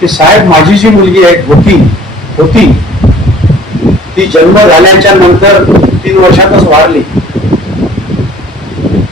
की साहेब माझी जी मुलगी आहे होती ती जन्म झाल्याच्या नंतर 3 वर्षातच वारली,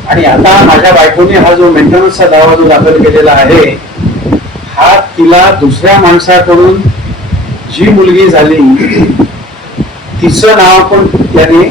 आणि आता माझ्या बायकोने हा जो मेंटेनन्सचा दावा जो दाखल केलेला आहे हा तिला दुसऱ्या माणसाकडून जी मुलगी झाली तिचं नाव पण त्याने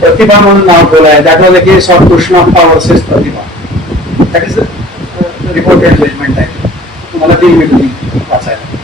प्रतिभा म्हणून नाव ठेवलं आहे. That was a case of Krishnappa versus Pratibha. That is reported judgment आहे, तुम्हाला ती मी तुम्ही वाचायला.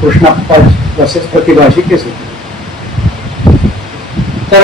कृष्णप्पा वर्सेस प्रतिभा अशी केस होती. तर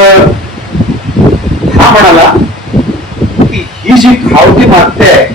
हा म्हणाला की ही जी खावटी मागते आहे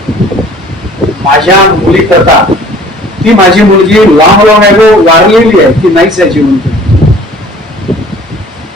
माझ्या मुली करता, ती माझी मुलगी लॉंग ॲगो वारलेली आहे, ती नाहीच आहे जिवंत.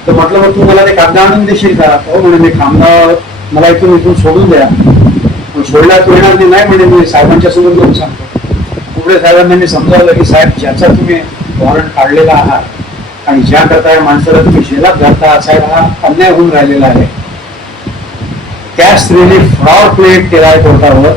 तर म्हटलं मग तू मला ते कागद आणून देशील का? हो म्हणे मी खामगाव मला इथून सोडून द्या. सोडला तो येणार नाही म्हणे, मी साहेबांच्या समोर जाऊन सांगतो. पुढे साहेबांना मी समजावलं की साहेब ज्याचा तुम्ही वॉरंट काढलेला आहात आणि ज्या करता माणसाला तुम्ही जेलात घालता साहेब, हा अन्याय होऊन राहिलेला आहे. त्या स्त्रीने फ्रॉड प्लेट केला आहे कोर्टावर.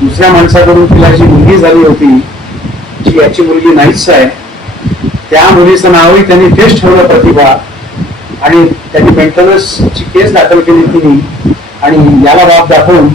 दुसऱ्या माणसाकडून तिला जी मुलगी झाली होती जी याची मुलगी नाहीच आहे, त्या मुलीचं नावही त्यांनी तेच ठेवलं प्रतिभा, आणि त्यांनी मेंटेनन्सची केस दाखल केली तिने, आणि याला बाप दाखवून,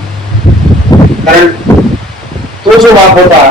कारण तो जो बाप होता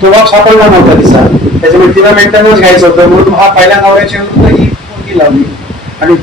तो बाप सापडला नव्हता तिचा, त्याच्यामुळे तिला मेंटेनन्स घ्यायचं होतं म्हणून हा पहिल्या नवऱ्याच्या विरुद्ध ही मुलगी लावली आणि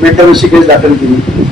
मेंटेनन्सची केस दाखल केली.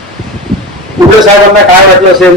पुढे साहेबांना काय वाटलं असेल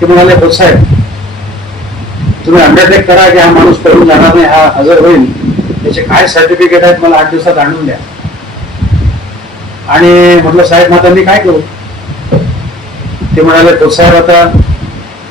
ते म्हणाले हो साहेब तुम्ही अंडरटेक करा की हा माणूस पळून जाणार नाही, हा हजर होईल, त्याचे काय सर्टिफिकेट आहेत मला 8 दिवसात आणून द्या. आणि म्हटलं साहेब आता मी काय करू? ते म्हणाले तो साहेब आता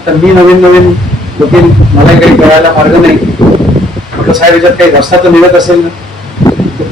तर मी नवीन वकील, मला काही करायला मार्ग नाही. म्हटलं साहेब याच्यात काही रस्ता तर निघत असेल ना.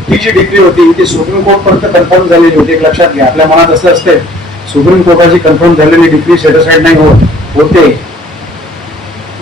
ती जी डिग्री होती ती सुप्रीम कोर्ट पर्यंत कन्फर्म झालेली होती. एक लक्षात घ्या, आपल्या मनात असं असते सुप्रीम कोर्टाची कन्फर्म झालेली डिग्री सेटिस्फाईड नाही होते.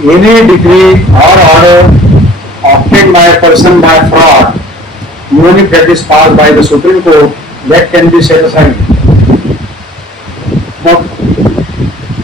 Any degree or order obtained by a person by fraud, even if that is passed by the Supreme Court, that can be set aside. मग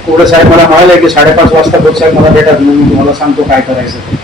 कोर्ट साहेब मला म्हणाले की 5:30 वाजता कोर्ट साहेब मला भेटा, मी तुम्हाला सांगतो काय करायचं ते.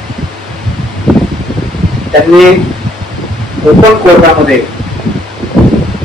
त्यांनी ओपन कोर्टामध्ये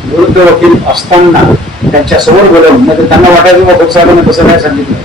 विरुद्ध वकील असताना त्यांच्या समोर बोलवून, म्हणजे त्यांना वाटायचं मग कोर्ट साहेबांना कसं काय सांगितलं,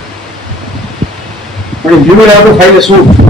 म्हणजे you will have to file a suit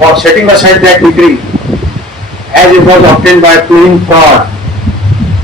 for setting aside that degree as it was obtained by plain fraud.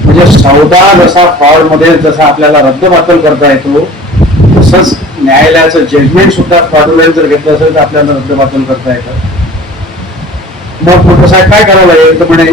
म्हणजे सौदा जसा फ्रॉड मध्ये जसा आपल्याला रद्दबातल करता येतो तसंच न्यायालयाचं जजमेंट सुद्धा फ्रॉडुलंट जर घेतलं असेल तर आपल्याला रद्दबातल करता येतं. मग मोठं साहेब काय करावं लागेल तर म्हणे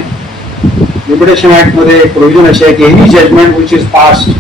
लिमिटेशन ऍक्ट मध्ये एक प्रोव्हिजन अशी आहे की any judgment which is passed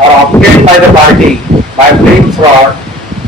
or obtained by the party by plain fraud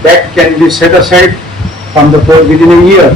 that can be set aside from the court within a year.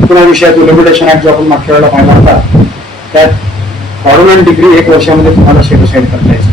पुन्हा विषयात लिमिटेशन ऍक्ट जो आपण मागच्या वेळेला पाहिला होता त्यात फ्रॉडुलंट डिग्री 1 वर्षामध्ये तुम्हाला सेटिस्फाईड करता यायचं.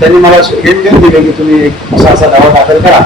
त्यांनी मला हिंट देऊन दिले की तुम्ही एक असा दावा दाखल करा.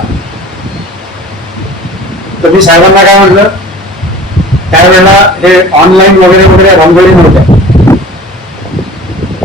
तर मी साहेबांना काय म्हटलं, त्यावेळेला हे ऑनलाईन वगैरे रंगोळी नव्हत्या.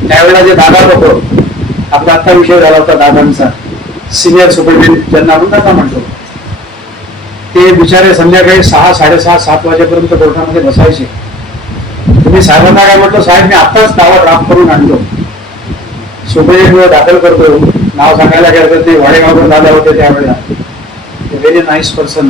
त्यावेळेला जे दादा होतो, आपला आत्ता विषय झाला होता दादांचा, सिनियर सुपरिटेंडेंट ज्यांना आपण दादा म्हणतो, ते बिचारे संध्याकाळी 6, 6:30, 7 वाजेपर्यंत कोर्टामध्ये बसायचे. तुम्ही साहेबांना काय म्हटलं, साहेब मी आत्ताच दावा ड्राफ्ट करून आणतो, सुपरिटेंडेंट दाखल करतो. नाव सांगायला गेलं ते वाडेगावकर दादा होते त्यावेळेला, व्हेरी नाईस पर्सन,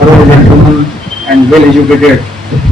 बरोबर जेंटलमन अँड वेल एज्युकेटेड,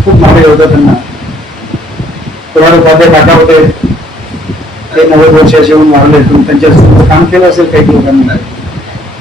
खूप नॉलेज होतं त्यांना. कुणाल उपाध्याय काका होते, ते 90 वर्षाचे येऊन वाढले, तुम्ही त्यांच्यासोबत काम केलं असेल काही लोकांनी.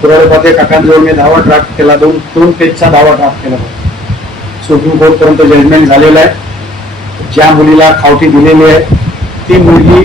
कुणाल उपाध्याय काकांजवळ मी दावा ड्राफ्ट केला, 2 पेजचा दावा ड्राफ्ट केला. सुप्रीम कोर्ट पर्यंत जजमेंट झालेलं आहे. ज्या मुलीला खावटी दिलेली आहे ती मुलगी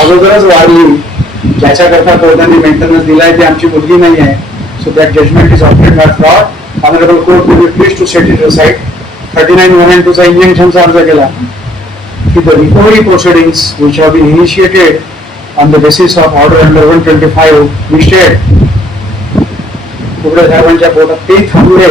अगोदरच वाढली, ज्याच्याकरता कोर्टाने मेंटेनन्स दिलाय ती आमची मुलगी नाही आहे. So that judgment is obtained by fraud. Honorable court will be pleased to set it aside. 39(1) चा injunctionचा अर्ज केला की the recovery proceedings which have been initiated on the basis of order under 125 listed Kubde साहेबांच्या पोटात ते थांबले.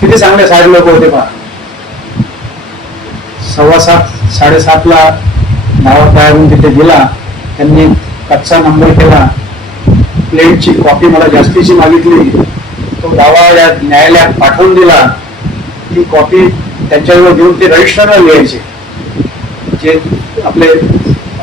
किती चांगले साहेब लोक होते पहा. 7:15 7:30 नावात बाहेरून तिथे गेला. त्यांनी कच्चा नंबर केला. प्लेनची कॉपी मला जास्तीची मागितली. तो दावा न्यायालयात पाठवून दिला. ती कॉपी त्यांच्याजवळ घेऊन ते रजिस्टरला लिहायचे. जे आपले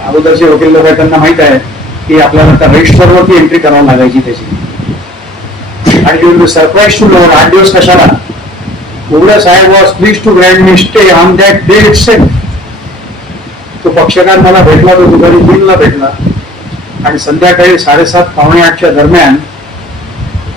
अगोदरचे वकील लोक आहेत त्यांना माहित आहे की आपल्याला त्या रजिस्टरवरती एंट्री करावी लागायची त्याची. आणि you will be surprise to know 8 दिवस कशाला. कुबडे साहेब was please to grant me stay on that day itself. तो पक्षकार मला भेटला. तो दुपारी 3ला भेटला आणि संध्याकाळी 7:30 पावणे 8च्या दरम्यान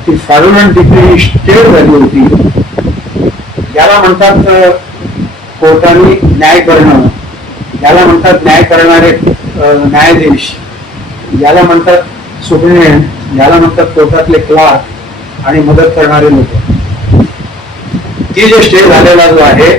ती फ्रॉडुलंट डिग्री स्टे झाली होती. याला म्हणतात कोर्टाने न्याय करणं, याला म्हणतात न्याय करणारे न्यायाधीश, याला म्हणतात सुप्रिटेंडेंट, याला म्हणतात कोर्टातले क्लार्क आणि मदत करणारे लोक. ती जे स्टे झालेला जो आहे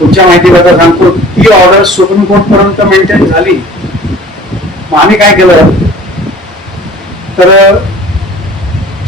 तुमच्या माहितीकरता सांगतो, ती ऑर्डर सुप्रीम कोर्ट पर्यंत मेंटेन झाली. मग आम्ही काय केलं तर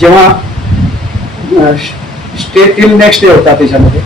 जेव्हा स्टे टिल नेक्स्ट डे होता त्याच्यामध्ये,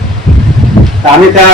तर आम्ही त्या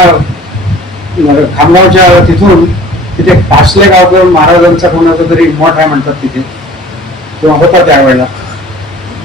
खामगावच्या तिथून तिथे पाचले गावकर महाराजांचा कोणाचा तरी मठ आहे म्हणतात तिथे, किंवा होता त्यावेळेला.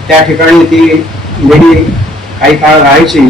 त्या ठिकाणी ती लेडी काही काळ राहायची.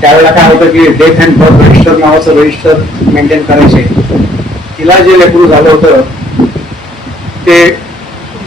त्यावेळेला काय होतं की डेथ अँड बर्थ रजिस्टर नावाचं रजिस्टर मेंटेन करायचे. तिला जे लेकरू झालं होतं ते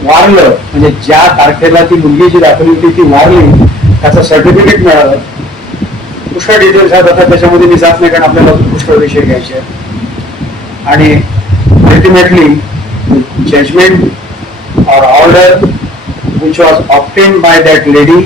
वारलं, म्हणजे ज्या तारखेला ती मुलगी जी दाखवली होती ती वारली, त्याचं सर्टिफिकेट मिळालं. पुष्कळ डिटेल्स आहेत, आता त्याच्यामध्ये मी जात नाही कारण आपल्याला पुष्कळ विषय घ्यायचे आहेत. आणि अल्टिमेटली जजमेंट और order which was obtained by that lady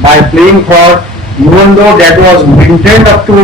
by playing fraud, even though that was maintained up to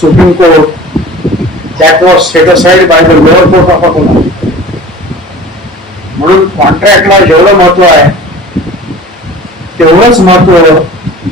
Supreme Court, that was set aside by the lower court of Akola. म्हणून कॉन्ट्रॅक्टला जेवढं महत्व आहे तेवढंच महत्व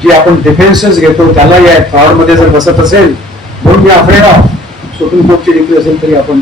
जे आपण डिफेन्सेस घेतो त्याला या फ्रॉड मध्ये जर बसत असेल, म्हणून me afraid of supreme कोर्टची degree असेल तरी आपण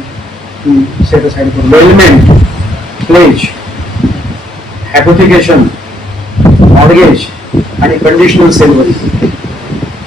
सेट असाइड करू. बेलमेंट, प्लेज, हायपोथिकेशन, मॉर्गेज आणि कंडिशनल सेलवर,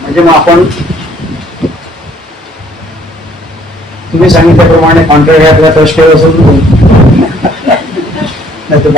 म्हणजे मग आपण तुम्ही सांगितल्याप्रमाणे कॉन्ट्रॅक्ट ट्रस्टेड असेल नाही तर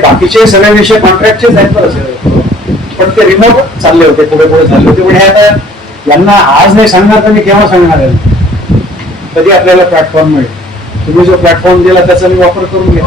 बाकीचे सगळे विषय कॉन्ट्रॅक्टचेच आहेत बरं. पण ते रिमोट चालले होते, पुढे पुढे चालले होते. म्हणजे आता यांना आज नाही सांगणार तर मी केव्हा सांगणार आहे. कधी आपल्याला प्लॅटफॉर्म मिळेल. तुम्ही जो प्लॅटफॉर्म दिला त्याचा मी वापर करून घ्या.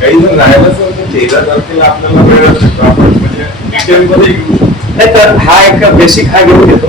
काही जर राहिलं तर 13 तारखेला आपल्याला वेळ असतो, आपण म्हणजे डिटेलमध्ये घेऊ शकतो. नाही तर हा एक बेसिक हा घेऊन घेतो.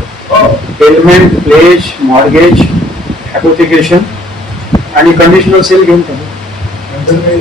पेमेंट, प्लेज, मॉर्गेज, हायपोथिकेशन आणि कंडिशनल सेल घेऊन टाकू. नंतर काही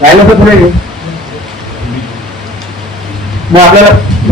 राहिलं तर पुढे घेऊ. मग आपल्याला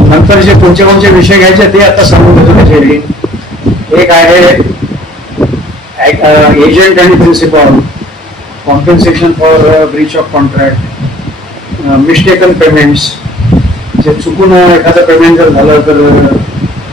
नंतर जे कोणते कोणते विषय घ्यायचे ते आता सांगून देतो. त्याचे एक आहे एजंट आणि principal, compensation for breach of contract, mistaken payments, जे चुकून एखादं पेमेंट जर झालं तर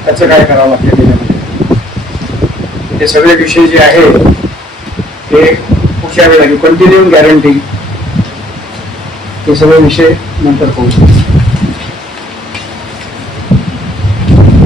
त्याचं काय करावं लागतं त्याच्यामध्ये. हे सगळे विषय जे आहे ते पुढच्या वेळेला घेऊ. कंटिन्यूइंग गॅरंटी, हे सगळे विषय नंतर पाहू.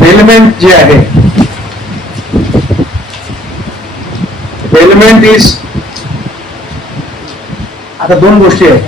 बेलमेंट जे आहे, बेलमेंट इज, आता दोन गोष्टी आहेत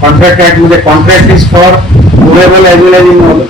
कॉन्ट्रॅक्ट ऍक्ट मध्ये. Contract is for movable as well as immovable.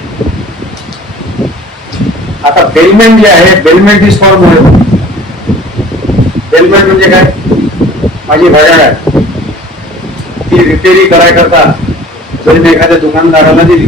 आता बेलमेंट जे आहे, bailment is for movable. Bailment म्हणजे काय, माझी घड्याळ आहे, ती रिपेरी करायकरता जरी मी एखाद्या दुकानदाराला दिली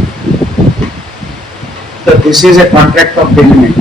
तर this is a contract of bailment.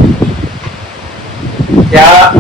त्या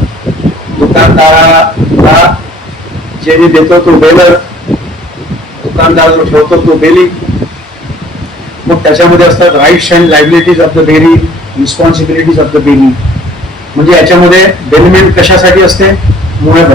दुकानदाराला जे मी देतो तो बेलर, दुकानदार जो ठेवतो तो बेली. मग त्याच्यामध्ये असतात rights and liabilities of the bailee, responsibilities of the bailee. म्हणजे याच्यामध्ये बेलमेंट कशासाठी असते, मुवेबल.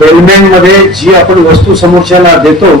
बेलमेंट मध्ये जी आपण वस्तू समोरच्याला देतो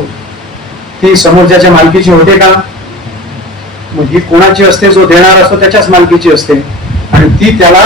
ती समोरच्याच्या मालकीची होते का? मग ही कोणाची असते? जो देणार असतो त्याच्याच मालकीची असते, आणि ती त्याला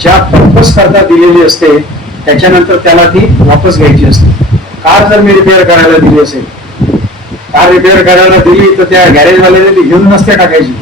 ज्या पर्पज करता दिलेली असते त्याच्यानंतर त्याला ती वापस घ्यायची असते. कार जर मी रिपेअर करायला दिली असेल, कार रिपेअर करायला दिली तर त्या गॅरेजवाल्याने ती घेऊन नसते टाकायची,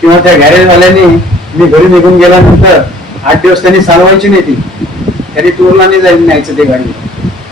किंवा त्या गॅरेजवाल्याने मी घरी निघून गेल्यानंतर 8 दिवस त्यांनी चालवायची नाही, ती त्यांनी टूरला नाही जायला न्यायचं ते गाडी,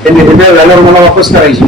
त्यांनी रिपेअर झाल्यावर मला वापस करायची.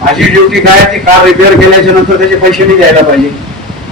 माझी ड्युटी काय? ती कार रिपेअर केल्याच्या नंतर त्याचे पैसे नाही द्यायला पाहिजे.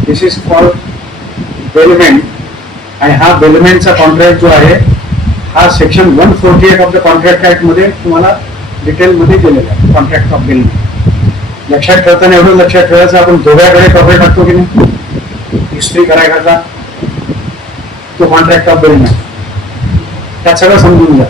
दिस इज कॉल्ड बेलमेंट. आणि हा बेलमेंटचा कॉन्ट्रॅक्ट जो आहे हा section 148 of the contract act मध्ये तुम्हाला डिटेलमध्ये दिलेला आहे. कॉन्ट्रॅक्ट ऑफ बेलमेंट लक्षात ठेवताना एवढं लक्षात ठेवायचं, आपण दोघांकडे कपडे टाकतो की नाही, इस्त्री करायचा तो कॉन्ट्रॅक्ट ऑफ बेलमेंट, त्यात सगळं समजून घ्या.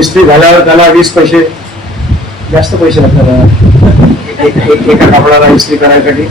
इस्त्री झाल्यावर त्याला 20 पैसे जास्त पैसे लागतात एका कपड्याला इस्त्री करायसाठी,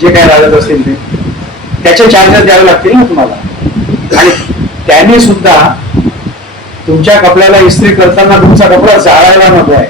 जे काय लागत असतील ते त्याचे चार्जेस द्यावे लागतील ना तुम्हाला. आणि त्याने सुद्धा तुमच्या कपड्याला इस्त्री करताना तुमचा कपडा जाळायला नको आहे.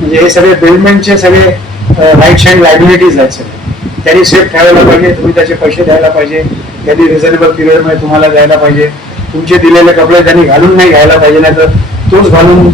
म्हणजे हे सगळे बेलमेंटचे सगळे राईट्स अँड लायबिलिटीज आहेत सगळे. त्यांनी सेफ ठेवायला पाहिजे, तुम्ही त्याचे पैसे द्यायला पाहिजे, त्यांनी रिझनेबल पिरियड मध्ये तुम्हाला द्यायला पाहिजे. तुमचे दिलेले कपडे त्यांनी घालून नाही घ्यायला पाहिजे, नाही तर तोच घालून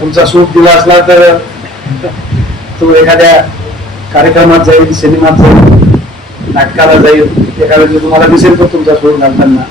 तुमचा सूट दिला असला तर तो एखाद्या कार्यक्रमात जाईल, सिनेमात जाईल, नाटकाला जाईल, एखाद्या तुम्हाला दिसेल तो तुमचा सूट घालताना.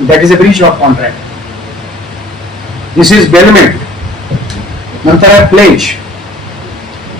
That is a breach of contract. This is bailment. नंतर आहे प्लेज.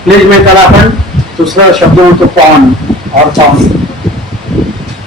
प्लेज म्हणजे त्याला आपण दुसरा शब्द म्हणतो पॉन ऑर पॉन.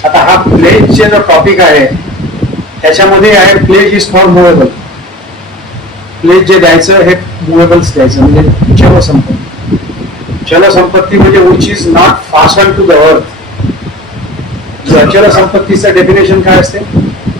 आता हा प्लेजचे जो टॉपिक आहे त्याच्यामध्ये आहे pledge is for movable. Pledge जे द्यायचं हे मुवेबल्स द्यायचं, म्हणजे चलसंपत्ती. चलसंपत्ती म्हणजे which is not fasten to the earth. अचल संपत्तीचं डेफिनेशन काय असते?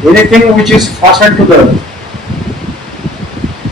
Anything which is fasten to the earth.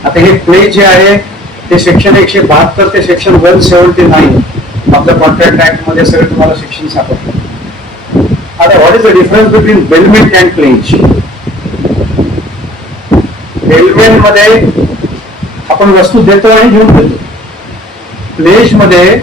आता हे प्लेज जे आहे ते सेक्शन 172 ते सेक्शन 179 आपल्या कॉन्ट्रॅक्ट ऍक्ट मध्ये सगळे तुम्हाला सेक्शन सापडतात. आता what is the difference between bailment and pledge? Bailment मध्ये आपण वस्तू देतो आणि घेऊन देतो. प्लेज मध्ये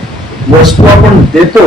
वस्तू आपण देतो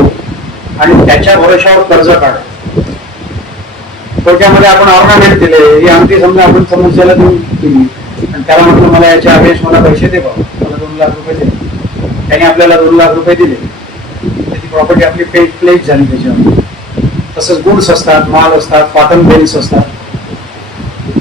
आणि त्याच्या भरोशावर कर्ज काढतो. थोडक्यामध्ये आपण ऑर्नामेंट दिले, ही अंगठी समजा आपण समोरच्याला देऊन दिली आणि त्याला म्हटलं मला याच्या आवेश मला पैसे दे बाबा, मला 2 लाख रुपये दे. त्याने आपल्याला 2 लाख रुपये दिले, त्याची प्रॉपर्टी आपली प्लेज झाली त्याच्यावर. तसंच गुड्स असतात, माल असतात, कॉटन बेल्स असतात.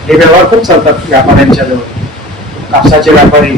हे व्यवहार खूप चालतात व्यापाऱ्यांच्या जवळ. कापसाचे व्यापारी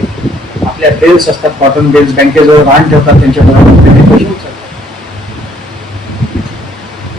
आपल्या बेल्स असतात, कॉटन बेल्स बँकेजवळ राहून ठेवतात, त्यांच्या बरोबर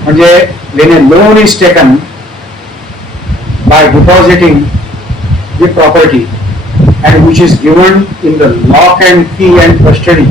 म्हणजे when a loan is taken by depositing the property and which is given in the lock and key and custody.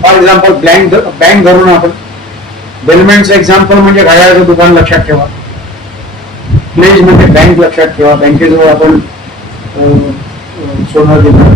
For example, bank धरून आपण बेलमेंटचं एक्झाम्पल म्हणजे घड्याळाचं दुकान लक्षात ठेवा. प्लेज म्हणजे बँक लक्षात ठेवा. बँकेजवळ आपण सोनं दिलं,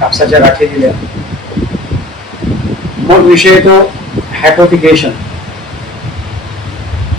कापसाच्या गाठी दिल्या. मग विषय येतो हायपोथिकेशन.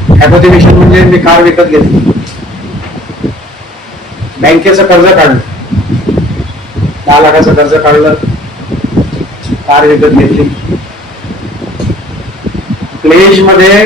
हायपोथिकेशन म्हणजे मी कार विकत घेतली, बँकेचं कर्ज काढलं, 10 लाखाचं कर्ज काढलं, कार विकत घेतली. प्लेज मध्ये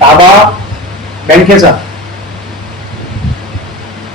ताबा बँकेचा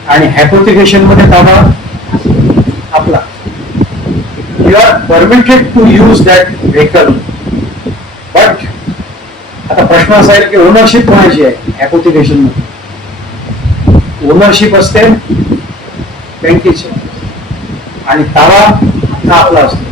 आणि हायपोथिकेशन मध्ये ताबा आपला. You are permitted to use that vehicle, but आता प्रश्न असा आहे की ओनरशिप कोणाची आहे? हायपोथिकेशन मध्ये ओनरशिप असते बँकेची आणि ताबा हा आपला असतो.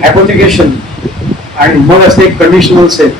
हायपोथिकेशन आणि मग असते कंडिशनल सेल.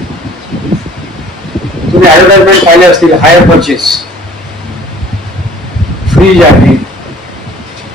तुम्ही ऍडव्हर्टाइजमेंट पाहिले असतील, हायर परचेस. फ्रीज आहे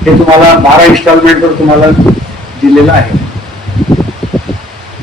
हे तुम्हाला 12 इन्स्टॉलमेंटवर तुम्हाला दिलेलं आहे,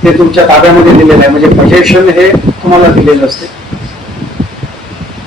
ते तुमच्या ताब्यामध्ये दिलेलं आहे. म्हणजे पजेशन हे तुम्हाला दिलेलं असते.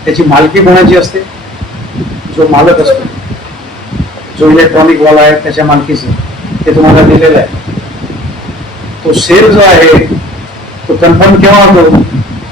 त्याची मालकी कोणाची असते? जो मालक असतो, जो इलेक्ट्रॉनिक वाला आहे त्याच्या मालकीचं ते तुम्हाला दिलेलं आहे. तो सेल जो आहे तो कन्फर्म केव्हा होतो?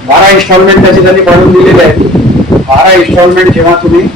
12 इन्स्टॉलमेंट त्याची त्यांनी काढून दिलेले आहे. 12 इन्स्टॉलमेंट जेव्हा तुम्ही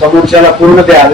समोरच्याला पूर्ण द्याल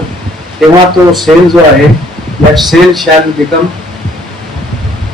तेव्हा तो सेल जो आहे that sale shall become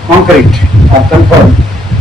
concrete or confirmed,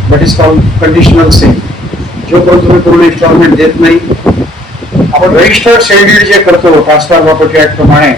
that is called conditional sale. जोपर्यंत तुम्ही पूर्ण इन्स्टॉलमेंट देत नाही, आपण रजिस्टर्ड सेल डीड जे करतो ट्रान्सफर प्रॉपर्टी ऍक्ट प्रमाणे,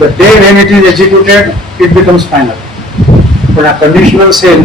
the day when it is executed it becomes final. पण हा कंडिशनल सेल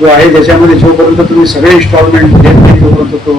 जो आहे त्याच्यामध्ये जोपर्यंत तुम्ही सगळे इन्स्टॉलमेंट देत नाही तोपर्यंत तो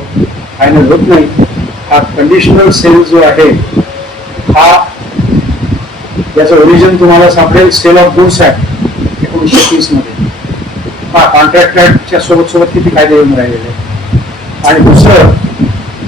फायनल होत नाही. हा कंडिशनल सेल जो आहे हा याचं ओरिजिन तुम्हाला सापडेल सेल ऑफ गुड्स ऍक्ट 1930 मध्ये. हा कॉन्ट्रॅक्ट ऍक्टच्या सोबत सोबत किती कायदे येऊन राहिलेले. आणि दुसरं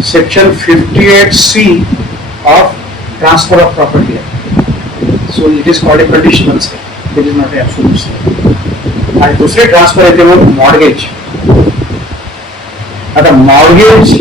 section 58C of transfer of property act. So it is called a conditional sale, it is not a absolute sale. आणि दुसरे ट्रान्सफर येते मग मॉर्गेज. आता mortgage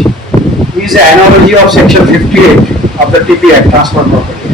is analogy of section 58 of the TP act, transfer property.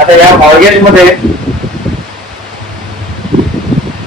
आता या मॉर्गेज मध्ये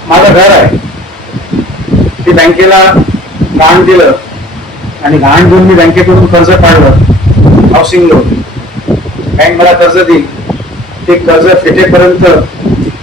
माझं घर आहे, ते बँकेला गहाण दिलं आणि गहाण देऊन मी बँकेकडून कर्ज काढलं, हाऊसिंग लोन. बँक मला कर्ज देईल, ते कर्ज फिटेपर्यंत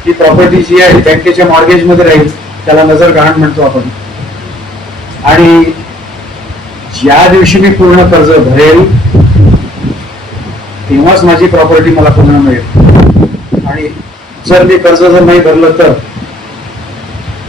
ही प्रॉपर्टी जी आहे बँकेच्या मॉर्गेज मध्ये राहील, त्याला नजर गहाण म्हणतो आपण. आणि ज्या दिवशी मी पूर्ण कर्ज भरेल तेव्हाच माझी प्रॉपर्टी मला पुन्हा मिळेल. आणि जर मी कर्ज जर नाही भरलं तर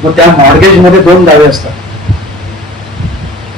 मग त्या मॉर्गेज मध्ये दोन दावे असतात.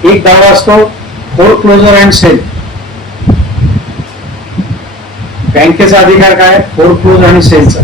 एक दावा असतो फोरक्लोजर अँड सेल. बँकेचा अधिकार काय? फोरक्लोज आणि सेलचा.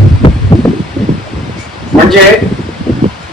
म्हणजे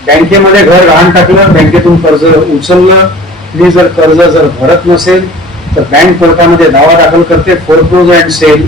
बँकेमध्ये घर गहाण टाकलं, बँकेतून कर्ज उचललं, मी जर कर्ज जर भरत नसेल तर बँक कोर्टामध्ये दावा दाखल करते फोरक्लोज अँड सेल,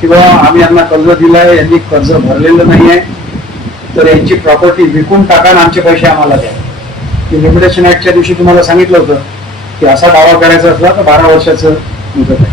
किंवा आम्ही यांना कर्ज दिलंय, यांनी कर्ज भरलेलं नाहीये, तर यांची प्रॉपर्टी विकून टाका आणि आमचे पैसे आम्हाला द्या. लिमिटेशन ऍक्टच्या दिवशी तुम्हाला सांगितलं होतं की असा दावा करायचा असला तर 12 वर्षाचं मुदत आहे.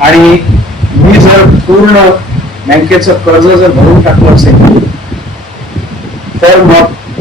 आणि मी जर पूर्ण बँकेचं कर्ज जर भरून टाकलं असेल तर मग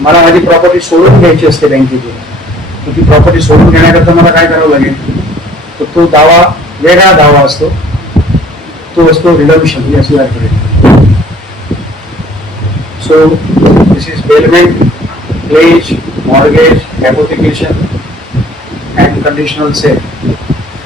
मला माझी प्रॉपर्टी सोडून घ्यायची असते बँकेतून. ती प्रॉपर्टी सोडून घेण्याकरता मला काय करावं लागेल, तर तो दावा वेगळा दावा असतो, तो असतो redemption. So this is bailment, pledge, mortgage, hypothecation and conditional sale.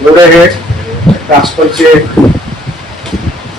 एवढे हे ट्रान्सफरचे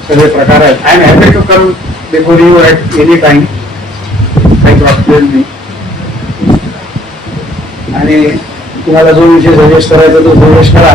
सगळे प्रकार आहेत. I am happy to come before you at any time, काही प्रॉब्लेम नाही. आणि तुम्हाला जो विषय सजेस्ट करायचा तो सजेस्ट करा.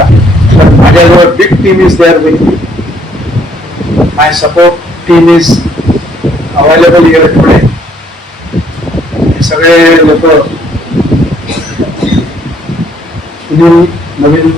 पण माझ्याजवळ big team is there with me. My support team is available here today. हे सगळे लोक नवीन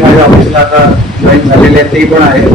माझ्या ऑफिसला आता जॉईन झालेले आहेत, तेही पण आहेत.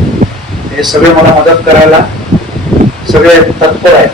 हे सगळे मला मदत करायला सगळे तत्पर आहेत.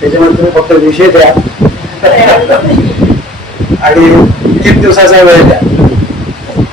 त्याच्यामध्ये तुम्ही फक्त विषय द्या आणि 3 दिवसाचा वेळ द्या.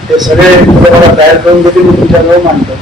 ते सगळे मला तयार करून देतील, मी तुमच्याजवळ मांडतो.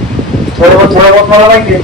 थोडं बहुत मला माहिती आहे,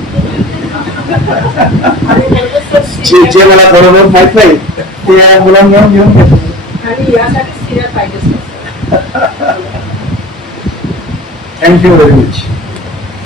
जे मला थोडं बहुत माहित नाही ते मुलांना घेऊन घेतो. Thank you very much.